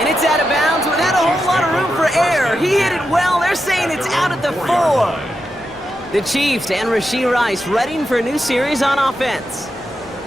And it's out of bounds without a whole lot of room for error. He hit it well. They're saying it's out at the 4. The Chiefs and Rashee Rice readying for a new series on offense.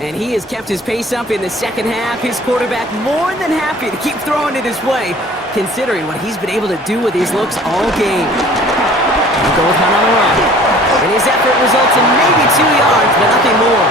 And he has kept his pace up in the second half. His quarterback more than happy to keep throwing it his way, considering what he's been able to do with these looks all game. The goal hunt on the run. And his effort results in maybe 2 yards, but nothing more.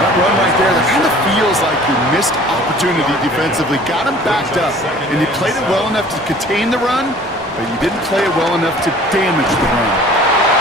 That run right there, that kind of feels like you missed opportunity defensively. Got him backed up, and you played it well enough to contain the run, but you didn't play it well enough to damage the run.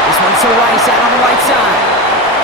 This one's to Rice out on the right side.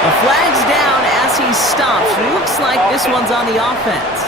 The flag's down as he stops. Looks like this one's on the offense.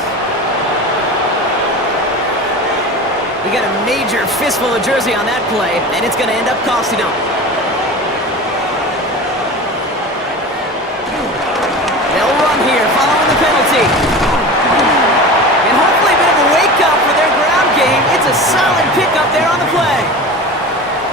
We got a major fistful of jersey on that play, and it's going to end up costing him. They'll run here, following the penalty. And hopefully a bit of a wake-up for their ground game. It's a solid pickup there on the play.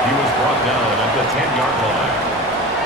He was brought down at the 10-yard line.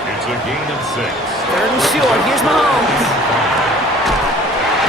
It's a gain of 6. 3rd and short. Here's Mahomes.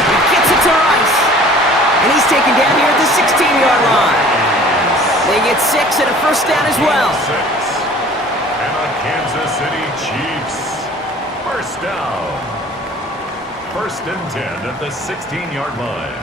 He gets it to Rice. And he's taken down here at the 16-yard line. They get 6 and a 1st down as well. 6. And a Kansas City Chiefs. 1st down. 1st and 10 at the 16-yard line.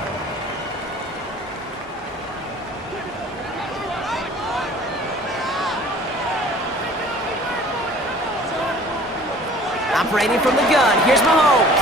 Operating from the gun. Here's Mahomes.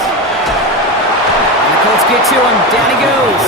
And the Colts get to him. Down he goes.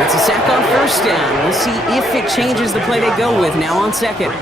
It's a sack on 1st down. We'll see if it changes the play they go with now on 2nd.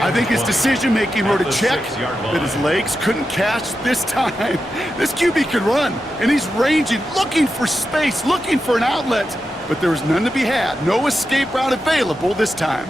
I think his decision-making wrote a check that his legs couldn't catch this time. This QB can run, and he's ranging, looking for space, looking for an outlet. But there was none to be had. No escape route available this time.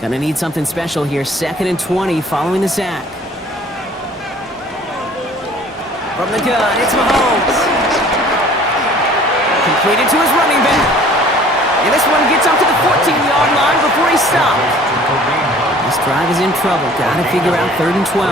Gonna need something special here. 2nd and 20 following the sack. From the gun, it's Mahomes. Completed to his running back. And this one gets up to the 14-yard line before he stopped. This drive is in trouble. Gotta figure out 3rd and 12.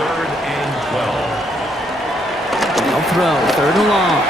3rd and 12. They'll throw. 3rd and long.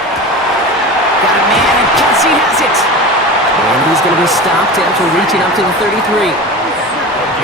Got a man, and Kelsey has it. And he's gonna be stopped after reaching up to the 33.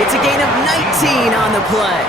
It's a gain of 19 on the play.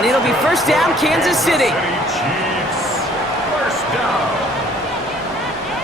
And it'll be 1st down, Kansas City. Chiefs. 1st down.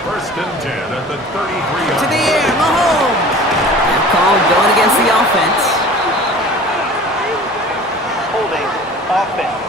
1st and 10 at the 33. To the air, Mahomes. That call going against the offense. Holding offense.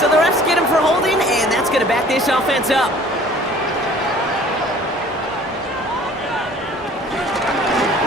So the refs get him for holding, and that's going to back this offense up.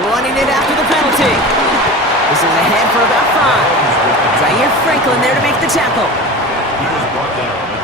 Running it after the penalty. This is ahead for about 5. Zaire Franklin there to make the tackle. He was brought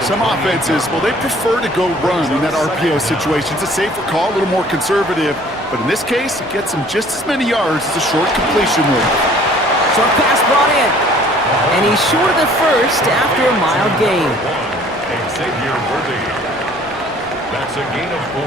Some offenses, well, they prefer to go run in that RPO situation. It's a safer call, a little more conservative. But in this case, it gets them just as many yards as a short completion would. Short pass brought in. And he's short of the first after a mild gain. That's a gain of 4.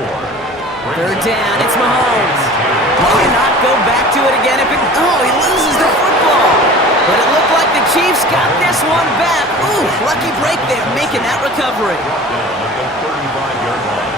Third down, it's Mahomes. Why not go back to it again? He loses the football. But it looked like the Chiefs got this one back. Ooh, lucky break there, making that recovery. Down at the 35-yard line.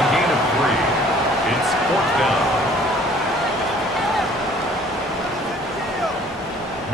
A gain of 3. It's 4th down.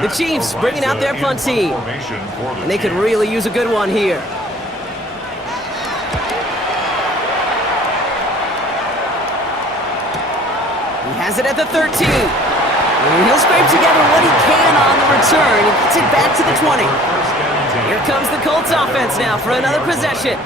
The Chiefs bringing out their punt team. And they could really use a good one here. He has it at the 13. And he'll scrape together what he can on the return. He gets it back to the 20. Here comes the Colts offense now for another possession.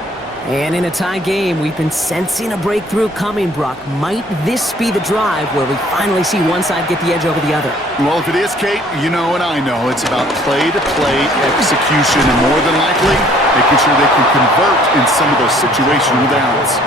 And in a tie game, we've been sensing a breakthrough coming, Brock. Might this be the drive where we finally see one side get the edge over the other? Well, if it is, Kate, you know and I know it's about play-to-play execution and more than likely making sure they can convert in some of those situational downs.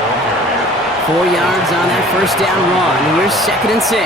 4 yards on that first down run. Here's 2nd and 6. 4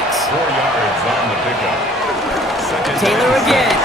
yards on the pickup. Taylor again.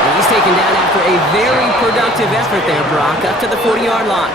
And he's taken down after a very productive effort there, Brock, up to the 40-yard line.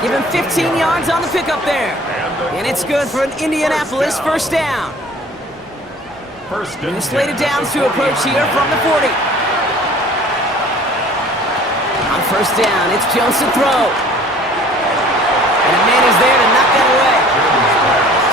Give him 15 yards on the pickup there. And it's good for an Indianapolis first down. Slated downs to approach here from the 40. On first down, it's Jones to throw. And a man is there to knock that away.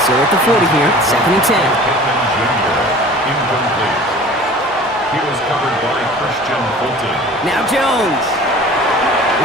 So at the 40 here, 2nd and 10. Incomplete. He was covered by Christian Fulton. Now Jones.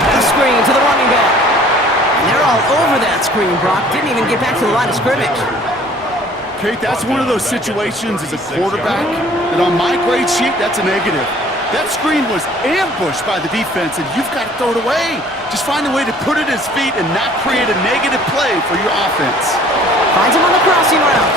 A screen to the running back. And they're all over that screen, Brock. Didn't even get back to the line of scrimmage. Kate, that's one of those situations as a quarterback that on my grade sheet, that's a negative. That screen was ambushed by the defense, and you've got to throw it away. Just find a way to put it at his feet and not create a negative play for your offense. Finds him on the crossing route.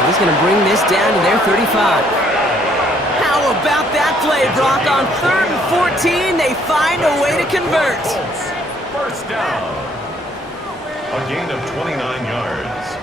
And he's going to bring this down to their 35. How about that play, Brock? On 3rd and 14, they find a way to convert. First down. A gain of 29 yards.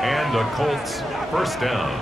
And a Colts first down.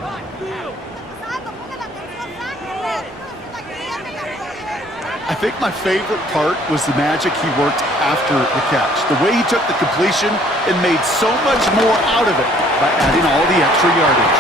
I think my favorite part was the magic he worked after the catch. The way he took the completion and made so much more out of it by adding all the extra yardage.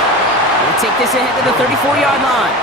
We'll take this ahead to the 34-yard line.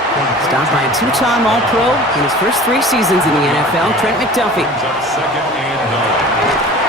Stopped by a 2-time All-Pro in his first 3 seasons in the NFL, Trent McDuffie.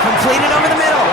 Completed over the middle.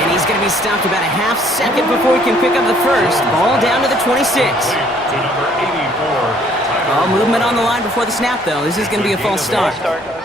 And he's going to be stopped about a half second before he can pick up the first. Ball down to the 26. To number 84. All movement on the line before the snap, though. This is going to be a false start.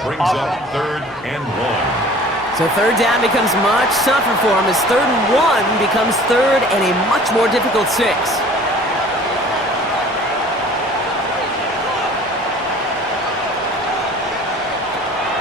Brings up 3rd and 1. So 3rd down becomes much tougher for him as 3rd and 1 becomes 3rd and a much more difficult 6.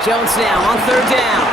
Jones now on 3rd down.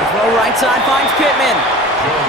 The throw right side finds Pittman.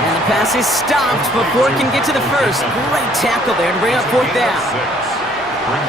And the pass is stopped before it can get to the first. Great tackle there to bring up 4th down.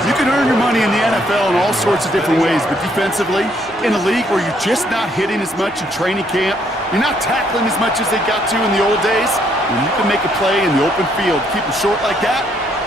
You can earn your money in the NFL in all sorts of different ways, but defensively, in a league where you're just not hitting as much in training camp, you're not tackling as much as they got to in the old days, when you can make a play in the open field, keep it short like that,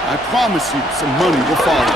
I promise you some money will follow.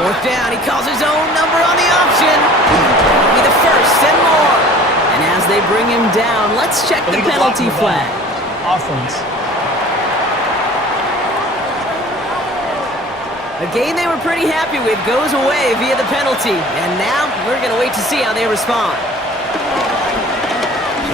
4th down, he calls his own number on the option. It'll be the first and more. And as they bring him down, let's check the penalty flag. Offense. A game they were pretty happy with goes away via the penalty. And now we're going to wait to see how they respond.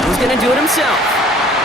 He's going to do it himself.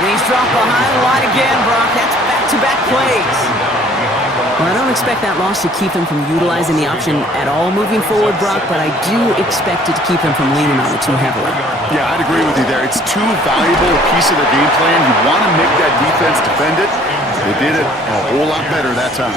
And he's dropped behind the line again, Brock. That's back-to-back plays. Well, I don't expect that loss to keep them from utilizing the option at all moving forward, Brock, but I do expect it to keep them from leaning on it too heavily. Yeah, I'd agree with you there. It's too valuable a piece of their game plan. You want to make that defense defend it. They did it a whole lot better that time.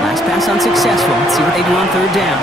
Nice pass unsuccessful. Let's see what they do on 3rd down.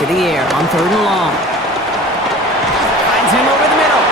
To the air on 3rd and long. Finds him over the middle.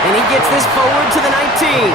And he gets this forward to the 19.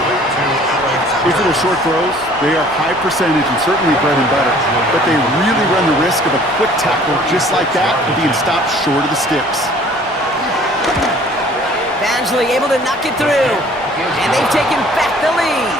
These little short throws, they are high percentage and certainly bread and butter, but they really run the risk of a quick tackle just like that and being stopped short of the sticks. Badgley able to knock it through, and they've taken back the lead.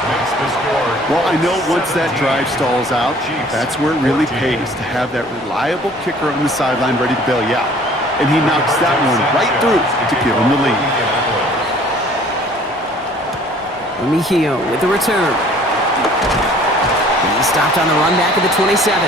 Well, I know once that drive stalls out, that's where it really pays to have that reliable kicker on the sideline ready to bail you out. And he knocks that one right through to give him the lead. Mejio with the return. He stopped on the run back at the 27.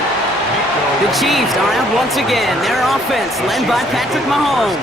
The Chiefs are out once again. Their offense led by Patrick Mahomes.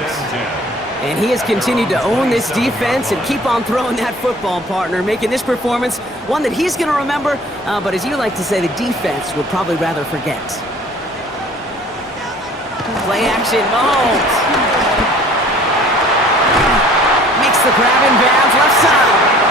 And he has continued to own this defense and keep on throwing that football, partner, making this performance one that he's going to remember, but as you like to say, the defense would probably rather forget. Play action, Mahomes. Makes the grab in bounds, left side.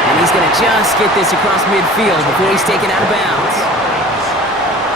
And he's going to just get this across midfield before he's taken out of bounds.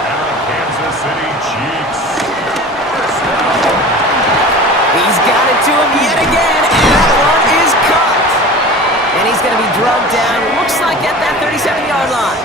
And the Kansas City Chiefs. He's got it to him yet again, and that one is caught. And he's going to be drugged down, looks like at that 37-yard line.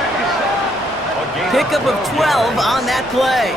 Pickup of 12 on that play.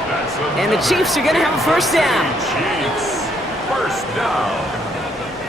And the Chiefs are going to have a first down. Chiefs, first down.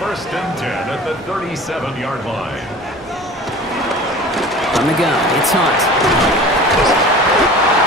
First and 10 at the 37-yard line. From the gun, it's Hunt.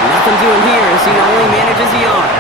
Nothing to him here as he only manages a yard.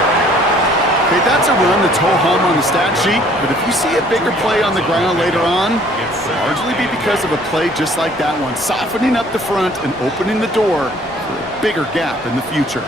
Okay, that's a run that's ho-hum on the stat sheet, but if you see a bigger play on the ground later on, it'll largely be because of a play just like that one, softening up the front and opening the door for a bigger gap in the future.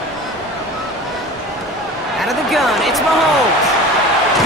Out of the gun, it's Mahomes.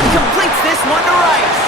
He completes this one to Rice.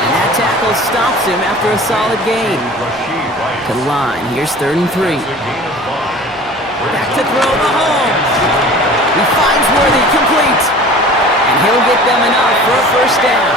And that tackle stops him after a solid gain. To the line, here's 3rd and 3. Back to throw, Mahomes. He finds Worthy, complete. And he'll get them enough for a first down.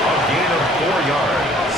A gain of 4 yards.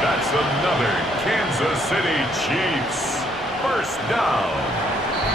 That's another Kansas City Chiefs. First down.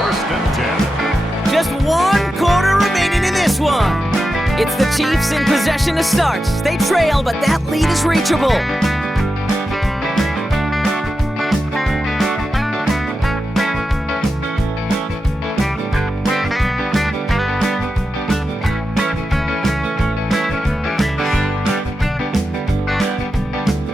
First and 10. Just 1 quarter remaining in this one. It's the Chiefs in possession to start. They trail, but that lead is reachable.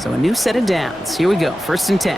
So a new set of downs. Here we go, 1st and 10.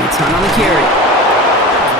It's Hunt on the carry.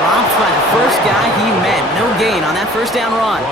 Dropped by the first guy he met. No gain on that first down run.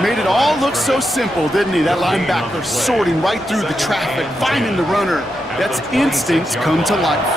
Made it all look so simple, didn't he? That linebacker sorting right through the traffic, finding the runner. That's instinct come to life.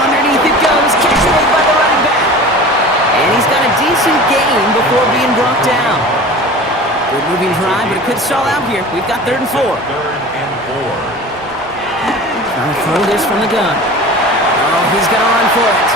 Underneath it goes, catch made by the running back. And he's got a decent gain before being brought down. Good moving drive, but it could stall out here. We've got 3rd and 4. Trying to throw this from the gun. Oh, he's going to run for it.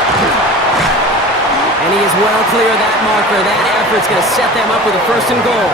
And he is well clear of that marker. That effort's going to set them up with a 1st and goal.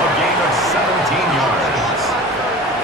A gain of 17 yards.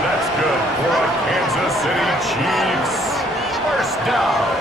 That's good for a Kansas City Chiefs. First down.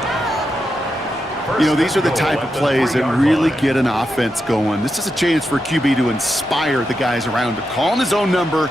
You know, these are the type of plays that really get an offense going. This is a chance for a QB to inspire the guys around him. Calling his own number,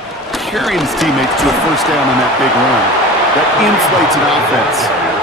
carrying his teammates to a first down on that big run. That inflates an offense,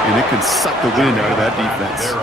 and it can suck the wind out of that defense.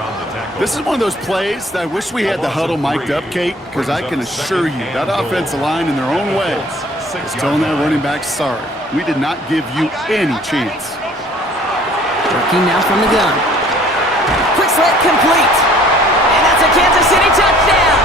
This is one of those plays that I wish we had the huddle mic'd up, Kate, because I can assure you that offensive line in their own way is telling that running back, sorry, we did not give you any chance. Working now from the gun. Quick slant complete. And that's a Kansas City touchdown.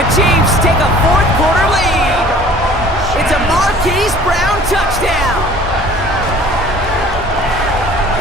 The Chiefs take a 4th quarter lead. It's a Marquise Brown touchdown.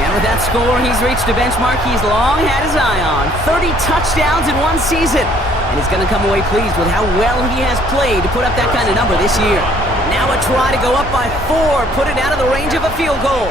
And with that score, he's reached a benchmark he's long had his eye on. 30 touchdowns in one season. And he's going to come away pleased with how well he has played to put up that kind of number this year. Now a try to go up by 4, put it out of the range of a field goal.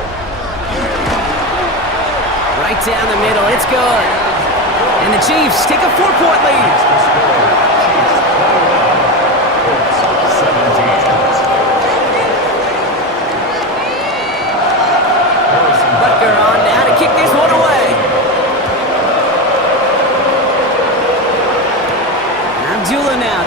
Right down the middle, it's good. And the Chiefs take a 4-point lead.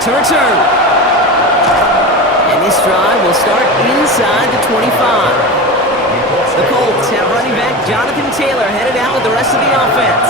to return. And this drive will start inside the 25. The Colts have running back Jonathan Taylor headed out with the rest of the offense.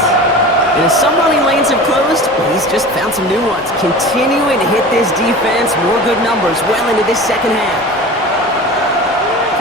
And some running lanes have closed, but he's just found some new ones. Continuing to hit this defense, more good numbers well into this second half.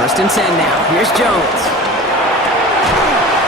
1st and 10 now. Here's Jones.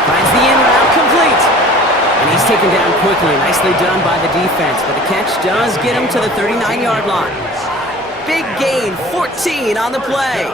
Finds the in route complete. And he's taken down quickly. Nicely done by the defense, but the catch does get him to the 39-yard line. Big gain, 14 on the play.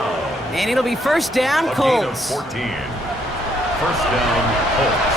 And it'll be 1st down, Colts. 14. 1st down, Colts.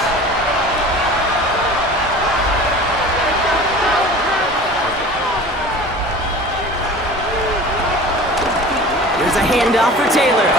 Here's a handoff for Taylor.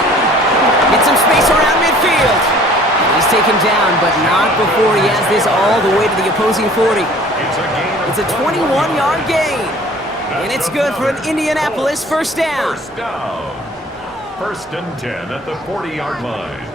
Get some space around midfield. And he's taken down, but not before he has this all the way to the opposing 40. It's a 21-yard gain. And it's good for an Indianapolis 1st down. 1st down. 1st and 10 at the 40-yard line.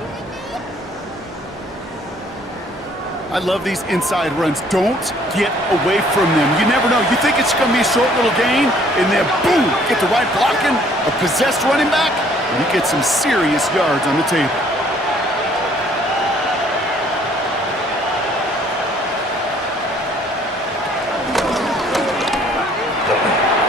I love these inside runs. Don't get away from them. You never know. You think it's going to be a short little gain, and then boom, get the right blocking, a possessed running back, and you get some serious yards on the table.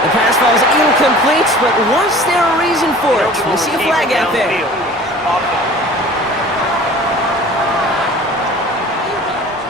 The pass falls incomplete, but was there a reason for it? We see a flag out there.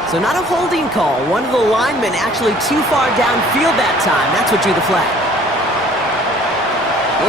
So not a holding call. One of the linemen actually too far downfield that time. That's what drew the flag.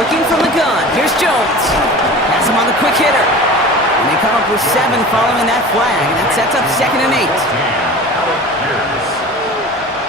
Looking from the gun. Here's Jones. Has him on the quick hitter. And they come up with 7 following that flag. And that sets up 2nd and 8.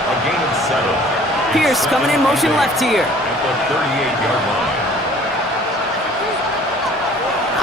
A gain of 7. Pierce coming in motion left here. At the 38-yard line.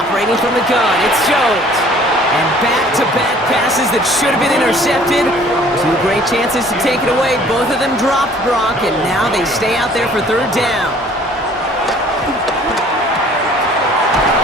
Operating from the gun. It's Jones. And back-to-back passes that should have been intercepted. 2 great chances to take it away. Both of them dropped, Brock, and now they stay out there for 3rd down.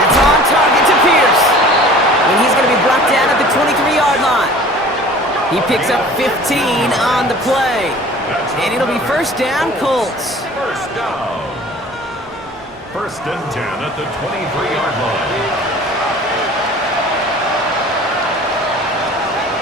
That's on target to Pierce. And he's going to be brought down at the 23-yard line. He picks up 15 on the play. And it'll be 1st down, Colts. 1st down. 1st and 10 at the 23-yard line.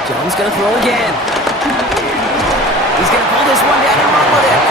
Jones gonna throw again. He's gonna pull this one down and run with it.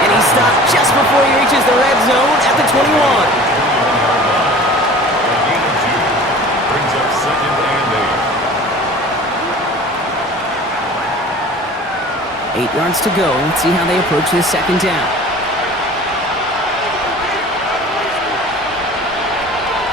And he's stopped just before he reaches the red zone at the 21. A gain of 2 brings up 2nd and 8 yards to go. Let's see how they approach this 2nd down.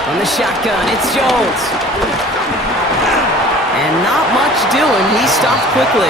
From the shotgun, it's Jones. And not much doing. He stopped quickly.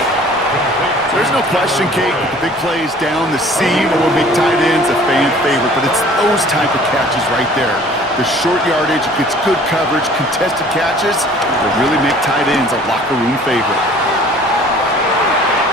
There's no question, Kate, that the big plays down the seam or big tight ends a fan favorite, but it's those type of catches right there. The short yardage, gets good coverage, contested catches that really make tight ends a locker room favorite.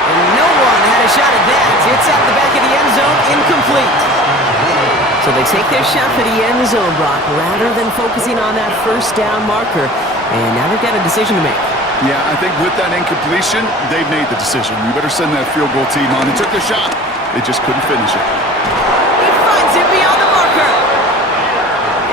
And no one had a shot at that. It's out the back of the end zone, incomplete. So they take their shot for the end zone, Brock, rather than focusing on that 1st down marker. And now they've got a decision to make. Yeah, I think with that incompletion, they've made the decision. You better send that field goal team on. They took their shot. They just couldn't finish it. He finds it beyond the marker.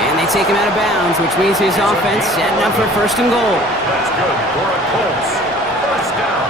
And they take him out of bounds, which means his offense setting up for 1st and goal. That's good for a Colts. 1st down.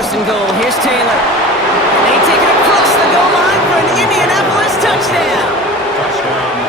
1st and goal. Here's Taylor. And they take it across the goal line for an Indianapolis touchdown.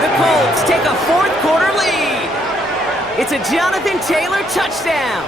The Colts take a 4th quarter lead. It's a Jonathan Taylor touchdown.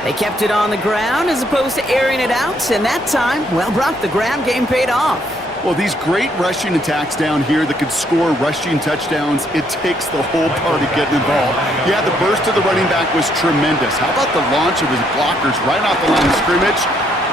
They kept it on the ground as opposed to airing it out, and that time, well, Brock, the ground game paid off. Well, these great rushing attacks down here that could score rushing touchdowns, it takes the whole party getting involved. Yeah, the burst of the running back was tremendous. How about the launch of his blockers right off the line of scrimmage?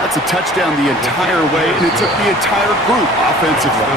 That's a touchdown the entire way, and it took the entire group offensively.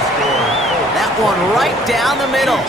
That one right down the middle.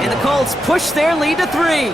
And the Colts push their lead to 3.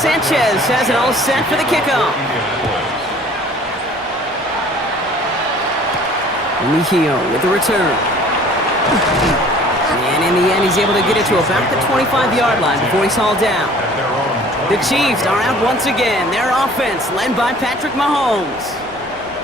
Sanchez has it all set for the kickoff. Mejio with the return. And in the end, he's able to get it to about the 25-yard line before he's hauled down. At their own The Chiefs are out once again. Their offense led by Patrick Mahomes.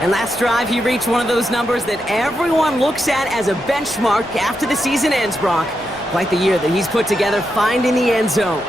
And last drive, he reached one of those numbers that everyone looks at as a benchmark after the season ends, Brock. Quite the year that he's put together finding the end zone.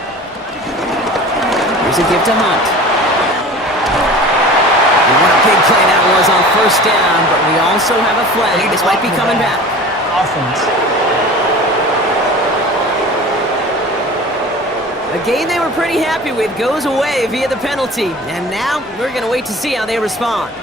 Here's a give to Hunt. And what a big play that was on first down, but we also have a flag. This might be coming back. A game they were pretty happy with goes away via the penalty. And now we're going to wait to see how they respond.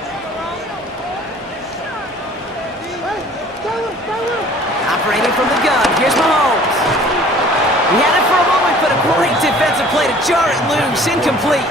Operating from the gun, here's Mahomes. He had it for a moment, but a great defensive play to jar it loose. Incomplete.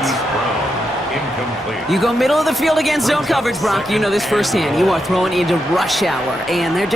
You go middle of the field against zone coverage, Brock. You know this firsthand. You are throwing into rush hour, and there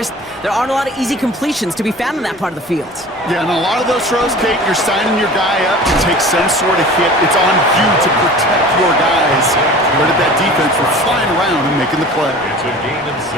aren't a lot of easy completions to be found in that part of the field. Yeah, and a lot of those throws, Kate, you're signing your guy up to take some sort of hit. It's on you to protect your guys. But at that defense, we're flying around and making the play. It's a gain of 6.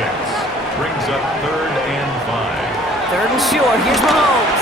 Brings up 3rd and 5. 3rd and short. Here's Mahomes.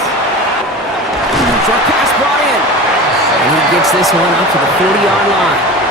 Short pass brought in. And he gets this one up to the 40-yard line.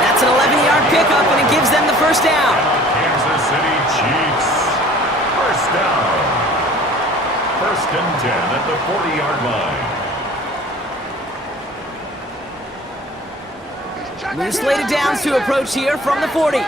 That's an 11-yard pickup, and it gives them the first down. Kansas City Chiefs. First down. 1st and 10 at the 40-yard line. New slated downs to approach here from the 40. Right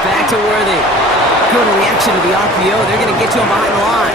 back to Worthy. Good reaction to the RPO. They're going to get to him behind the line.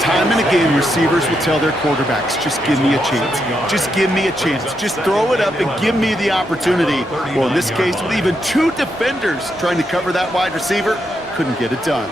Time and again, receivers will tell their quarterbacks, just give me a chance. Just give me a chance. Just throw it up and give me the opportunity. Well, in this case, with even 2 defenders trying to cover that wide receiver, couldn't get it done.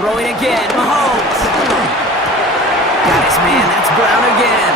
Throwing again, Mahomes. Got his man, that's Brown again.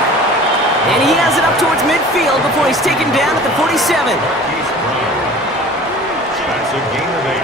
And he has it up towards midfield before he's taken down at the 47. That's a gain of 8.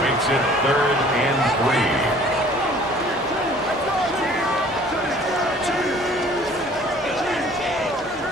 Makes it 3rd and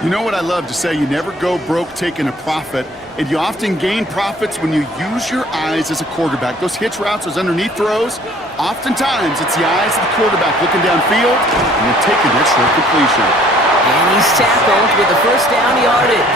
3. You know what I love to say? You never go broke taking a profit, and you often gain profits when you use your eyes as a quarterback. Those hitch routes, those underneath throws, oftentimes it's the eyes of the quarterback looking downfield and then taking that short completion. And he's tackled with the first down yardage.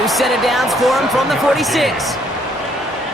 New set of downs for him from the 46.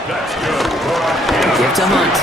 That's good. Give to Hunt.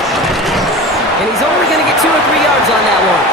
And he's only going to get 2 or 3 yards on that one.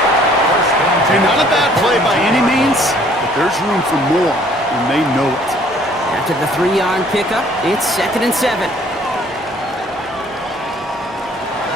And not a bad play by any means, but there's room for more, and they know it. After the 3-yard pickup, it's 2nd and 7.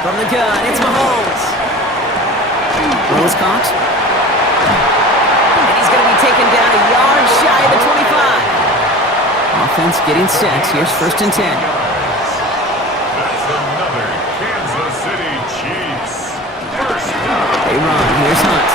From the gun, it's Mahomes. Rose caught. And he's going to be taken down a yard shy of the 25. Offense getting set. Here's 1st and 10. That's another Kansas City Chiefs. First down. They run. Here's Hunt.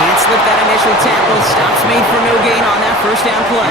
Can't slip that initial tackle. Stops made for no gain on that first down play.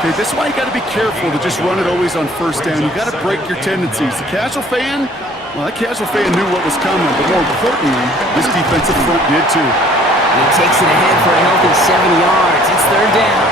Okay, this is why you got to be careful to just run it always on first down. You got to break your tendencies. The casual fan, well, that casual fan knew what was coming, but more importantly, this defensive front did too. And he takes it ahead for a healthy 7 yards. It's 3rd down.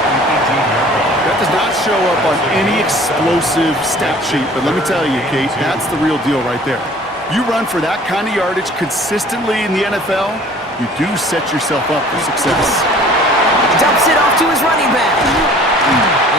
That does not show up on any explosive stat sheet, but let me tell you, Kate, that's the real deal right there. You run for that kind of yardage consistently in the NFL, you do set yourself up for success. Dumps it off to his running back.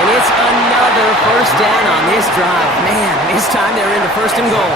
And it's another first down on this drive. Man, this time they're into 1st and goal.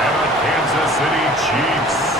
And the Kansas City Chiefs.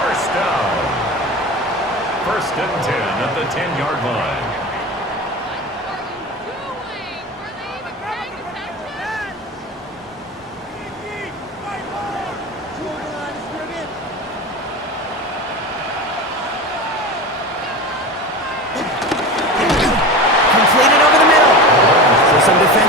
First down. 1st and 10 at the 10-yard line.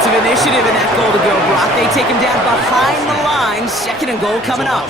Initiative in that goal to go, Brock. They take him down behind the line. 2nd and goal coming up.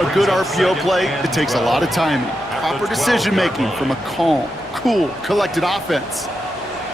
A good RPO play, it takes a lot of timing. Proper decision-making from a calm, cool, collected offense.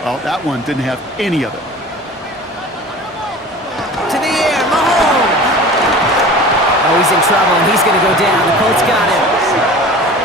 Well, that one didn't have any of it. To the air, Mahomes. Oh, he's in trouble, and he's going to go down. The Colts got him.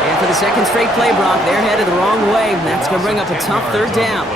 And for the 2nd straight play, Brock, they're headed the wrong way. That's going to bring up a tough 3rd down.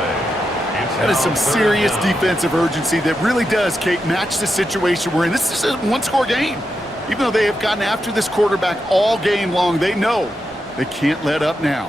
It's That is some serious defensive urgency that really does, Kate, match the situation we're in. This is a one-score game. Even though they have gotten after this quarterback all game long, they know they can't let up now.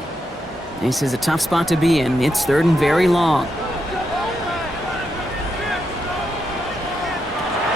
This is a tough spot to be in. It's third and very long.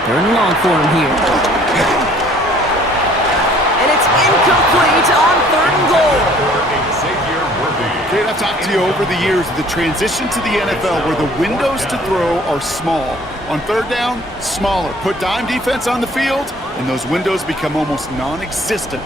Third and long for him here. And it's incomplete on third and goal. Kate, I've talked to you over the years of the transition to the NFL where the windows to throw are small. On third down, smaller. Put dime defense on the field, and those windows become almost non-existent.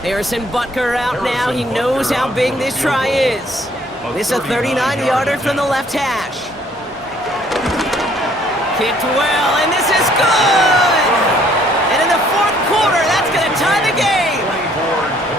Harrison Butker out now. He knows how big this try is. This is a 39-yarder from the left hash. Kicked well, and this is good! And in the fourth quarter, that's going to tie the game.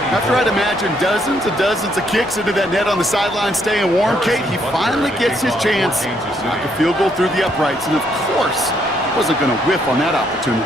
After I'd imagine dozens and dozens of kicks into that net on the sideline staying warm, Kate, he finally gets his chance to knock a field goal through the uprights, and of course, he wasn't going to whiff on that opportunity.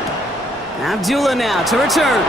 Abdullah now to return.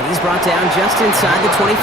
And he's brought down just inside the 25.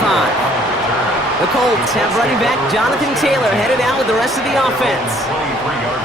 The Colts have running back Jonathan Taylor headed out with the rest of the offense.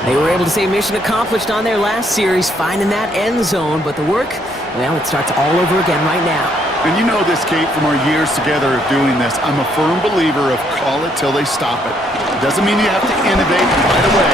They were able to say mission accomplished on their last series, finding that end zone, but the work, well, it starts all over again right now. And you know this, Kate, from our years together of doing this. I'm a firm believer of call it till they stop it. It doesn't mean you have to innovate right away.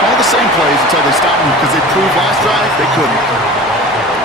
Call the same plays until they stop them, because they proved last drive they couldn't.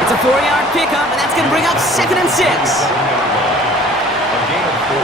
It's a 4-yard pickup, and that's going to bring up 2nd and 6. A gain of 4.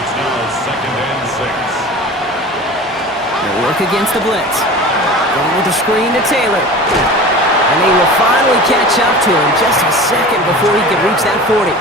It's now 2nd and 6. They'll work against the blitz. Going with the screen to Taylor. And they will finally catch up to him just a second before he could reach that 40.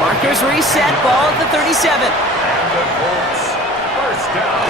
Markers reset, ball at the 37. And the Colts first down.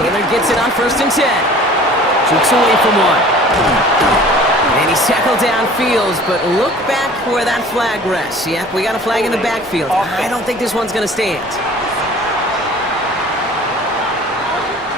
Taylor gets it on 1st and 10. Jukes away from one. And he's tackled downfield, but look back where that flag rests. Yep, we got a flag in the backfield. I don't think this one's going to stand.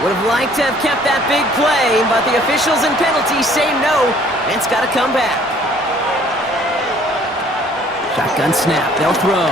Would have liked to have kept that big play, but the officials and penalties say no, and it's got to come back. Shotgun snap, they'll throw.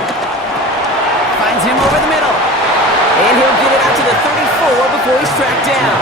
Finds him over the middle. And he'll get it out to the 34 before he's tracked down.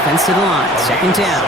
Offense to the line, 2nd down.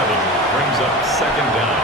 Brings up 2nd down.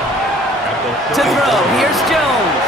To throw, here's Jones.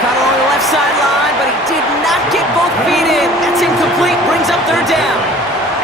Caught along the left sideline, but he did not get both feet in. That's incomplete, brings up 3rd down.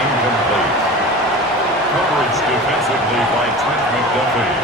Incomplete. Coverage defensively by Trent McDuffie.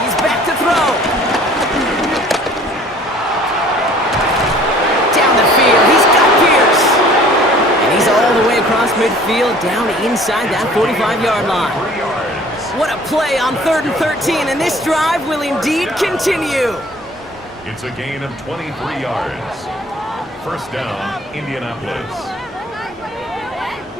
He's back to throw. Down the field, he's got Pierce. And he's all the way across midfield, down inside that 45-yard line. 3 yards. What a play on 3rd and 13, and this drive will indeed continue. It's a gain of 23 yards. First down, Indianapolis.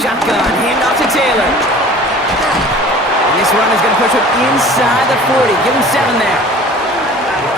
Shotgun, handoff to Taylor. And this run is going to push him inside the 40. Give him 7 there.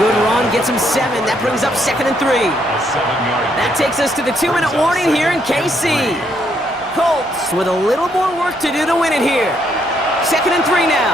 Good run, gets him 7. That brings up 2nd and 3. A 7-yard. That takes us to the 2-minute warning here in KC. Colts with a little more work to do to win it here. 2nd and 3 now.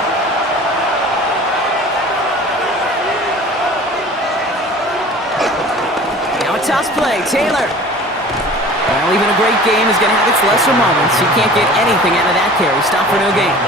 Now a toss play, Taylor. Well, even a great game is going to have its lesser moments. You can't get anything out of that carry. Stop for no gain.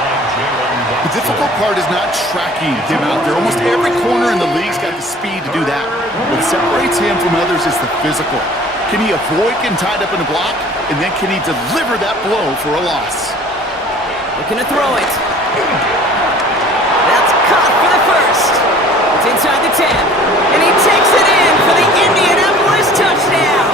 The difficult part is not tracking him out there. Almost every corner in the league's got the speed to do that. What separates him from others is the physical. Can he avoid getting tied up in a block? And then can he deliver that blow for a loss? Looking to throw it. That's caught for the first. It's inside the 10. And he takes it in for the Indianapolis touchdown.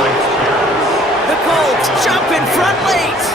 The Colts jump in front late.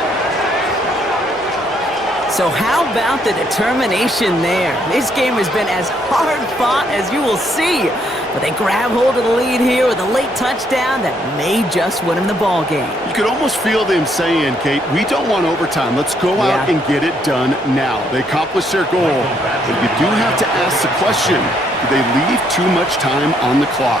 So how about the determination there? This game has been as hard fought as you will see. But they grab hold of the lead here with a late touchdown that may just win them the ball game. You could almost feel them saying, Kate, we don't want overtime. Let's go out and get it done now. They accomplished their goal, but you do have to ask the question, do they leave too much time on the clock?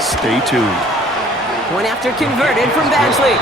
Stay tuned. Point after converted from Badgley.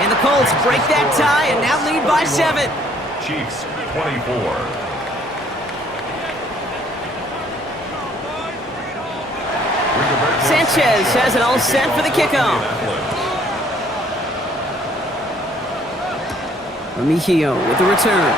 And the Colts break that tie and now lead by 7. Chiefs 24. Sanchez has it all set for the kickoff. Remigio with the return.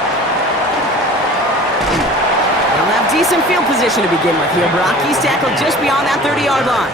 They'll have decent field position to begin with here, Brock. He's tackled just beyond that 30-yard line.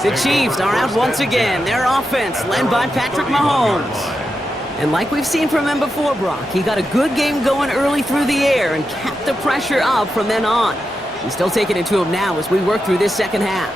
The Chiefs are out once again. Their offense led by Patrick Mahomes. And like we've seen from him before, Brock, he got a good game going early through the air and kept the pressure up from then on. He's still taking it to him now as we work through this second half.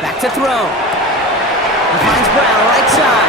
Back to throw. He finds Brown right side.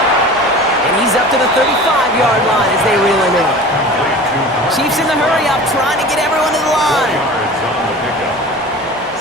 And he's up to the 35-yard line as they reel him in. Chiefs in the hurry-up, trying to get everyone to the line.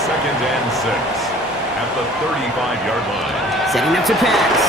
Second and 6 at the 35-yard line. Setting up to pass.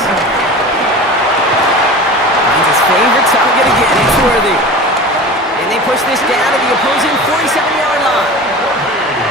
Finds his favorite target again. It's worthy. And they push this down to the opposing 47-yard line.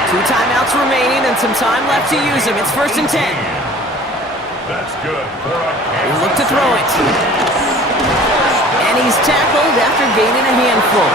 2 timeouts remaining and some time left to use them. It's 1st and 10. That's good for a They look to throw it. And he's tackled after gaining a handful.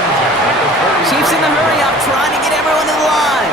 Chiefs in the hurry-up, trying to get everyone to the line.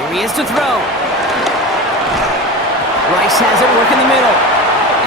Here he is to throw. Rice has it, work in the middle.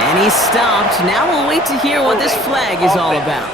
And he's stopped. Now we'll wait to hear what this flag is all about.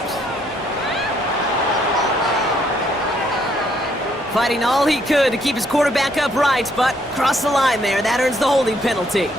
Fighting all he could to keep his quarterback upright, but crossed the line there. That earns the holding penalty.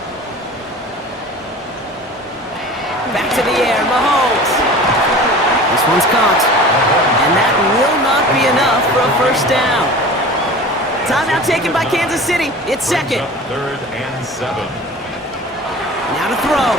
Back to the air, Mahomes. This one's caught. And that will not be enough for a first down. Timeout taken by Kansas City. It's second. 3rd and 7. Now to throw.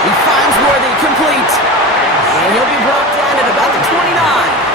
He finds Worthy, complete. And he'll be brought down at about the 29.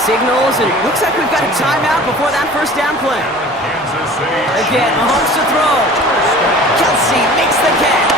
Signals, and looks like we've got a timeout before that first down play. Again, Mahomes to throw. Kelsey makes the catch.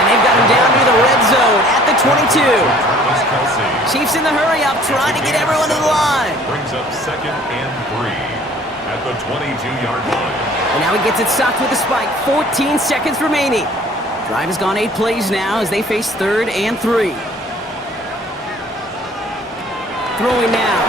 And they've got him down near the red zone at the 22. Chiefs in the hurry-up, trying to get everyone to the line. Brings up 2nd and 3 at the 22-yard line. And now he gets it stopped with a spike. 14 seconds remaining. Drive has gone 8 plays now as they face 3rd and 3. Throwing now.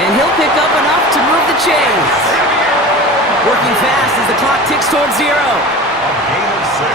And he'll pick up enough to move the chains. Working fast as the clock ticks towards 0. A gain of 6.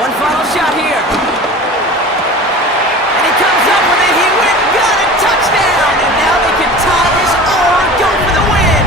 One final shot here. And he comes up with it. He went, got a touchdown. And now they can tie this or go for the win.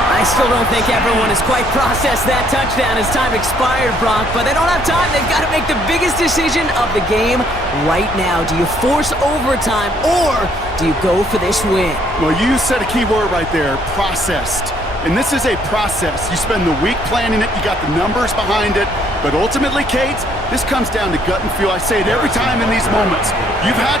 I still don't think everyone has quite processed that touchdown as time expired, Brock, but they don't have time. They've got to make the biggest decision of the game right now. Do you force overtime or do you go for this win? Well, you said a key word right there, processed. And this is a process. You spend the week planning it, you got the numbers behind it, but ultimately, Kate, this comes down to gut and feel. I say it every time in these moments. You've had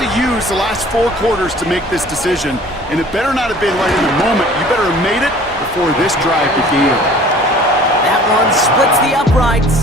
to use the last 4 quarters to make this decision, and it better not have been right in the moment. You better have made it before this drive began. That one splits the uprights.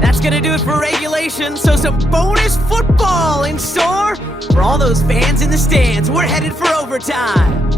That's going to do it for regulation, so some bonus football in store for all those fans in the stands. We're headed for overtime.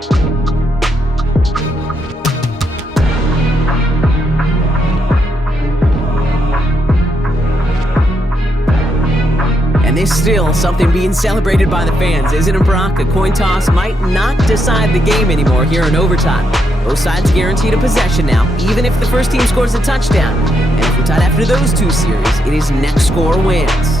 There's still something being celebrated by the fans, isn't it, Brock? A coin toss might not decide the game anymore here in overtime. Both sides guaranteed a possession now, even if the first team scores a touchdown. And if we're tied after those 2 series, it is next score wins.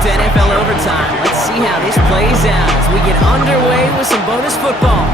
NFL overtime. Let's see how this plays out as we get underway with some bonus football.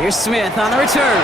Here's Smith on the return.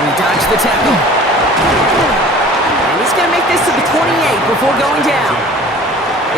He dodged the tackle. And he's going to make this to the 28 before going down.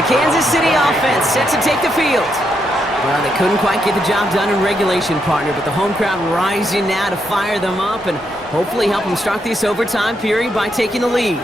The Kansas City offense set to take the field. Well, they couldn't quite get the job done in regulation, partner, but the home crowd rising now to fire them up and hopefully help them start this overtime period by taking the lead.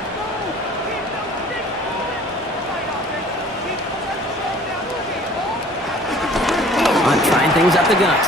On trying things up the gut.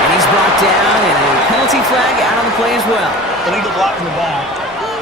And he's brought down, and a penalty flag out on the play as well. Illegal block in the back.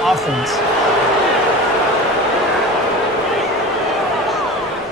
Offense.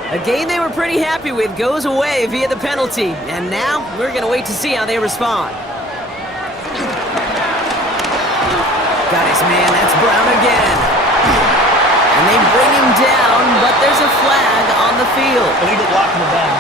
A game they were pretty happy with goes away via the penalty, and now we're going to wait to see how they respond. Got his man, that's Brown again. And they bring him down, but there's a flag on the field. Illegal block in the back.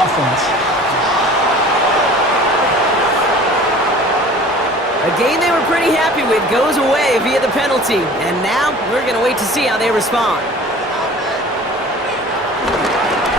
Offense. A game they were pretty happy with goes away via the penalty, and now we're going to wait to see how they respond.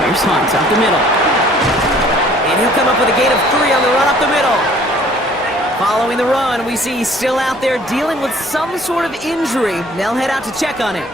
Here's Hunt up the middle. And he'll come up with a gain of 3 on the run up the middle. Following the run, we see he's still out there dealing with some sort of injury. They'll head out to check on him.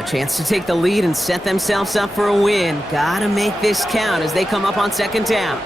A chance to take the lead and set themselves up for a win. Gotta make this count as they come up on second down.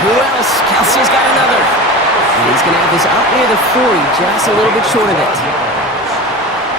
Who else? Kelsey's got another. And he's going to have this up near the 40, just a little bit short of it.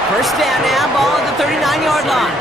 First down now, ball at the 39-yard line.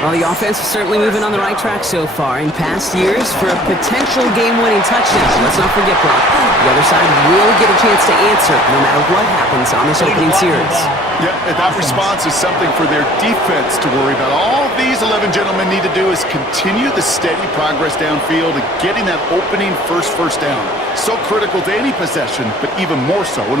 Well, the offense is certainly moving on the right track so far. In past years, for a potential game-winning touchdown, let's not forget, Brock, the other side will get a chance to answer no matter what happens on this opening series. Yeah, and that response is something for their defense to worry about. All these 11 gentlemen need to do is continue the steady progress downfield and getting that opening first down. So critical to any possession, but even more so in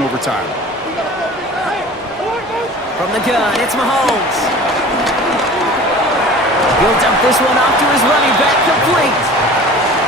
overtime. From the gun, it's Mahomes. He'll dump this one off to his running back, complete.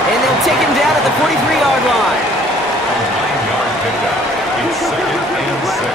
And they'll take him down at the 43-yard line. A 9-yard pickup. It's 2nd and 6.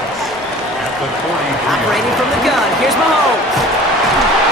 At the 43. Operating from the gun, here's Mahomes.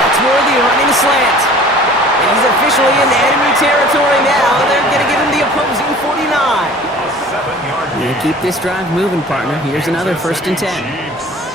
That's Worthy running the slant. And he's officially in enemy territory now. They're going to give him the opposing 49. A 7-yard gain. Yeah, keep this drive moving, partner. Here's another 1st and 10. Chiefs.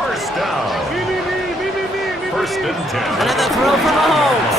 First down. 1st and 10. Another throw from Mahomes.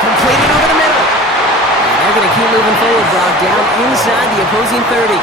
Completed over the middle. And they're going to keep moving forward, Brock, down inside the opposing 30.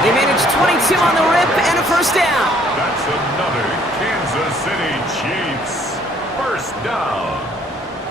They managed 22 on the rip and a 1st down. That's another Kansas City Chiefs. First down.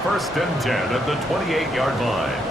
1st and 10 at the 28-yard line.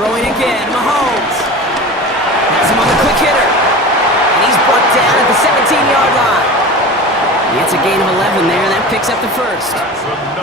Throwing again, Mahomes. Has him on the quick hitter. And he's brought down at the 17-yard line. It's a gain of 11 there, and that picks up the 1st.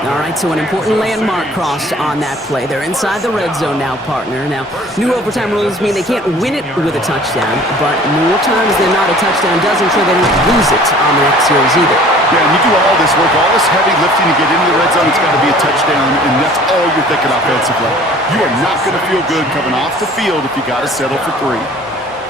All right, so an important landmark crossed on that play. They're inside the red zone now, partner. Now, new overtime rules mean they can't win it with a touchdown, but more times than not, a touchdown does ensure they don't lose it on the next series either. Yeah, and you do all this work, all this heavy lifting to get into the red zone, it's got to be a touchdown, and that's all you're thinking offensively. You are not going to feel good coming off the field if you got to settle for 3.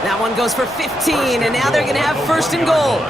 That one goes for 15, and now they're going to have 1st and goal.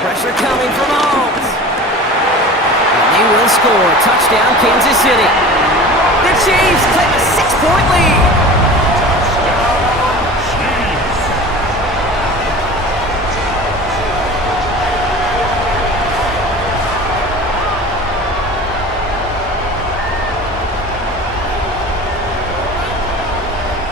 Pressure coming from Mahomes. And they will score. Touchdown, Kansas City. The Chiefs claim a 6-point lead.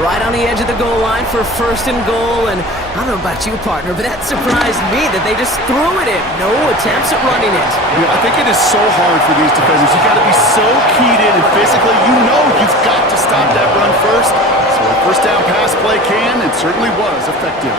Right on the edge of the goal line for 1st and goal, and I don't know about you, partner, but that surprised me that they just threw it in. No attempts at running it. Yeah, I think it is so hard for these defenders. You got to be so keyed in, and physically, you know you've got to stop that run first. So a 1st down pass play can, and certainly was effective.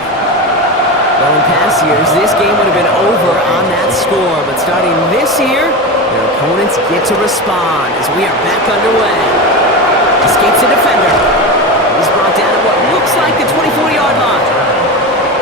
Well, in past years, this game would have been over on that score, but starting this year, their opponents get to respond as we are back underway. Escapes a defender. He's brought down at what looks like the 24-yard line.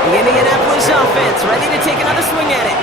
The Indianapolis offense ready to take another swing at it.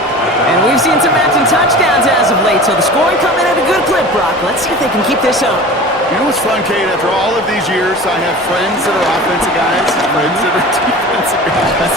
And we've seen some MADDEN touchdowns as of late, so the scoring coming at a good clip, Brock. Let's see if they can keep this up. You know what's fun, Kate? After all of these years, I have friends that are offensive guys, friends that are defensive guys.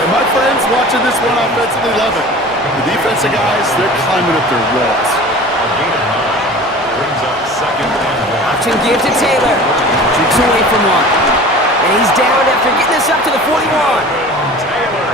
And my friends watching this one offensively love it. The defensive guys, they're climbing up their walls. A gain of 9 brings up second and 1. Option give to Taylor. Shoots away from one. And he's down after getting this up to the 41.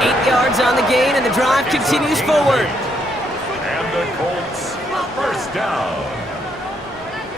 8 yards on the gain, and the drive continues forward. And the Colts first down.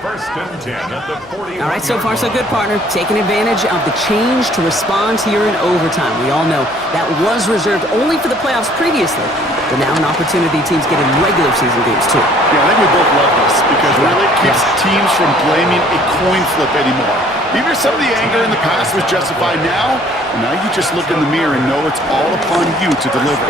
First and 10 at the 41. All right, so far so good, partner. Taking advantage of the change to respond here in overtime. We all know that was reserved only for the playoffs previously, but now an opportunity teams get in regular season games too. Yeah, I think we both love this because it really keeps teams from blaming a coin flip anymore. Even if some of the anger in the past was justified now you just look in the mirror and know it's all upon you to deliver.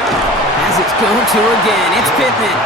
As it's going to again, it's Pittman.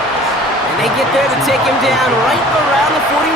And they get there to take him down right around the 41.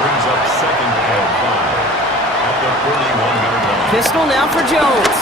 Brings up second and 5 at the 41-yard line. Pistol now for Jones.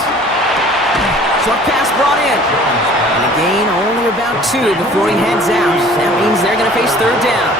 Short pass brought in. And a gain only about 2 before he heads out. That means they're going to face third down.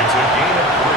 It's a gain of 3.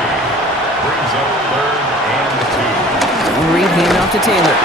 Brings up third and 2. Don't read handoff to Taylor.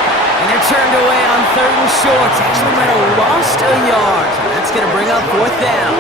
And they're turned away on third and short. Actually might have lost a yard. That's going to bring up fourth down.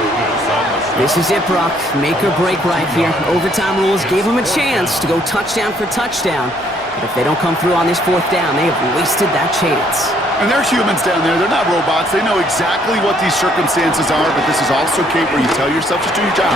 This is it, Brock. Make or break right here. Overtime rules gave them a chance to go touchdown for touchdown. But if they don't come through on this fourth down, they have wasted that chance. And they're humans down there. They're not robots. They know exactly what these circumstances are, but this is also, Kate, where you tell yourself, just do your job.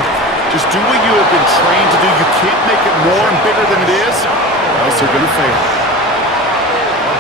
Just do what you have been trained to do. You can't make it more and bigger than it is, or else you're going to fail.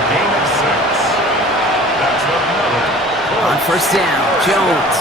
Gain of 6. That's another. On first down, Jones.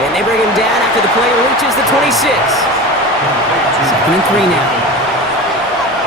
And they bring him down after the play reaches the 26. Second and 3 now.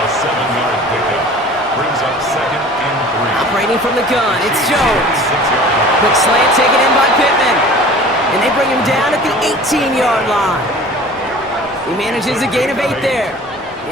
A 7-yard pickup brings up second and 3. Operating from the gun, it's Jones. 6-yard line. Quick slant taken in by Pittman. And they bring him down at the 18-yard line. He manages a gain of 8 there.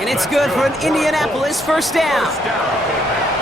And it's good for an Indianapolis first down.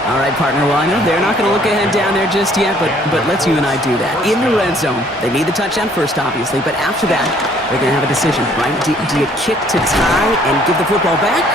All right, partner, well, I know they're not going to look ahead down there just yet, but let's you and I do that. In the red zone, they need the touchdown first, obviously, but after that, they're going to have a decision, right? Do you kick to tie and give the football back,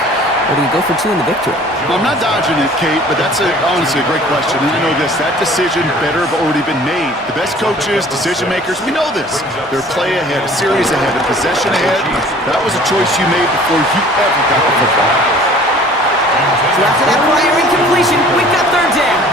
or do you go for 2 in the victory? Well, I'm not dodging it, Kate, but that's honestly a great question. And I know this, that decision better have already been made. The best coaches, decision makers, we know this. They're play ahead, a series ahead, a possession ahead. That was a choice you made before you ever got the football. So after that prior incompletion, we've got third down.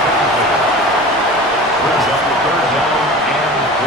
Brings up the third down and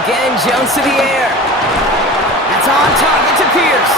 4. Again, Jones to the air. That's on target to Pierce.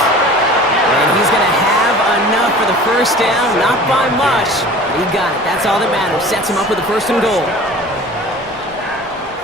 And he's going to have enough for the first down, not by much. But he got it. That's all that matters. Sets him up with the first and goal.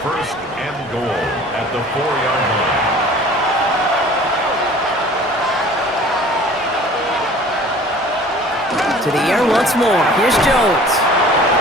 First and goal at the 4-yard line. To the air once more. Here's Jones.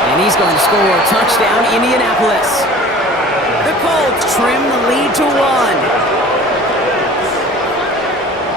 And he's going to score a touchdown, Indianapolis. The Colts trim the lead to 1.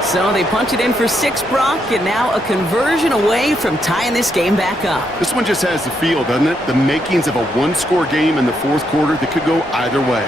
So they punch it in for 6, Brock, and now a conversion away from tying this game back up. This one just has the feel, doesn't it? The makings of a one-score game in the fourth quarter that could go either way.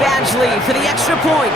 Badgley for the extra point.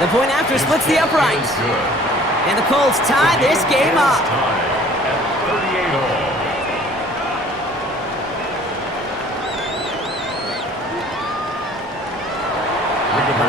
The point after splits the uprights. And the Colts tie this game up. At 38 all.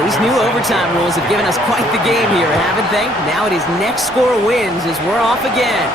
These new overtime rules have given us quite the game here, haven't they? Now it is next score wins as we're off again.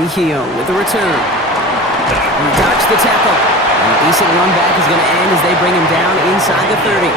Mejio with the return. He dodged the tackle. And a decent run back is going to end as they bring him down inside the 30.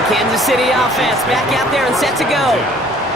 The Kansas City offense back out there and set to go.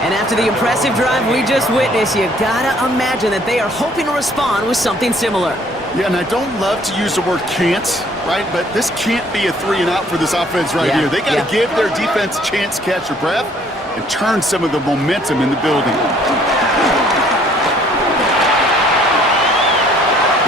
And after the impressive drive we just witnessed, you gotta imagine that they are hoping to respond with something similar. Yeah, and I don't love to use the word can't, right? But this can't be a 3-and-out for this offense right here. They got to give their defense a chance to catch their breath and turn some of the momentum in the building.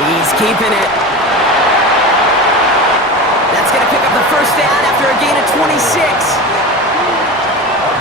He's keeping it. That's going to pick up the first down after a gain of 26. A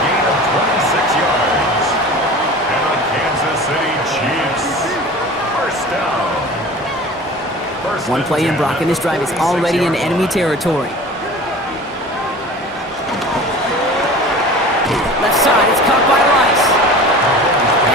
gain of 26 yards. And a Kansas City One play in, Brock, and this drive is already in enemy territory. Left side, it's caught by Rice.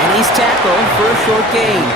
And he's tackled for a short gain.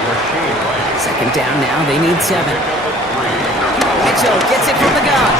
Second down now, they need 7. Mitchell gets it from the gun.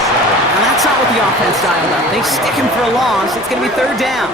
Now that's not what the offense dialed up. They stick him for a loss. It's going to be 3rd down.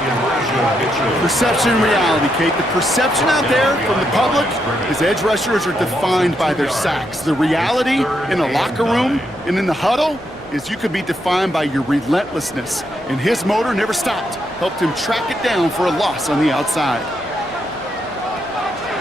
Perception and reality, Kate. The perception out there from the public is edge rushers are defined by their sacks. The reality in a locker room and in the huddle is you could be defined by your relentlessness. And his motor never stopped. Helped him track it down for a loss on the outside.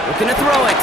Looking to throw it.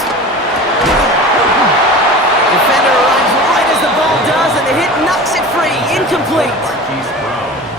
Defender arrives right as the ball does, and the hit knocks it free. Incomplete.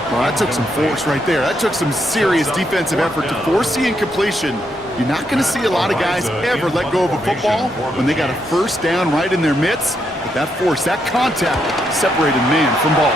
Well, that took some force right there. That took some serious defensive effort to force the incompletion. You're not going to see a lot of guys ever let go of a football when they got a first down right in their midst. But that force, that contact, separated man from ball.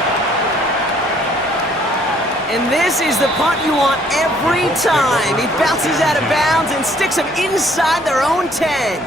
And this is the punt you want every time. He bounces out of bounds and sticks them inside their own 10.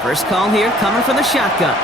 First call here coming from the shotgun.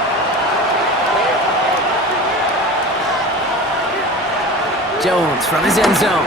Jones from his end zone.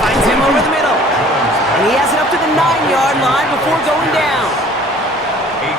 Finds him over the middle. And he has it up to the 9-yard line before going down.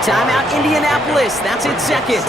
Timeout Indianapolis. That's its 2nd.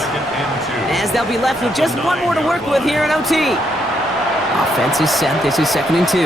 As they'll be left with just one more to work with here in OT. Offense is set. This is 2nd and 2.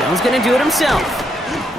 Jones going to do it himself.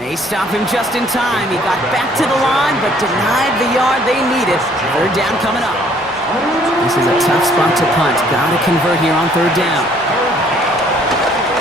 They stop him just in time. He got back to the line, but denied the yard they needed. 3rd down coming up. This is a tough spot to punt. Got to convert here on 3rd down.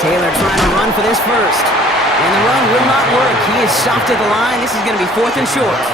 Taylor trying to run for this first. And the run will not work. He is stopped at the line. This is going to be 4th and short.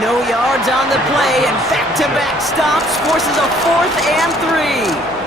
No yards on the play, and back-to-back stops forces a 4th and 3.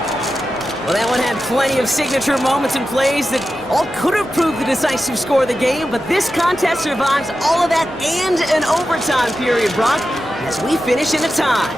Well, that one had plenty of signature moments and plays that all could have proved the decisive score of the game, but this contest survives all of that and an overtime period, Brock, as we finish in a tie.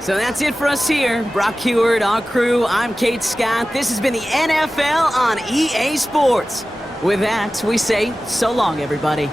So that's it for us here. Brock Heward, our crew, I'm Kate Scott. This has been the NFL on EA Sports. With that, we say so long, everybody.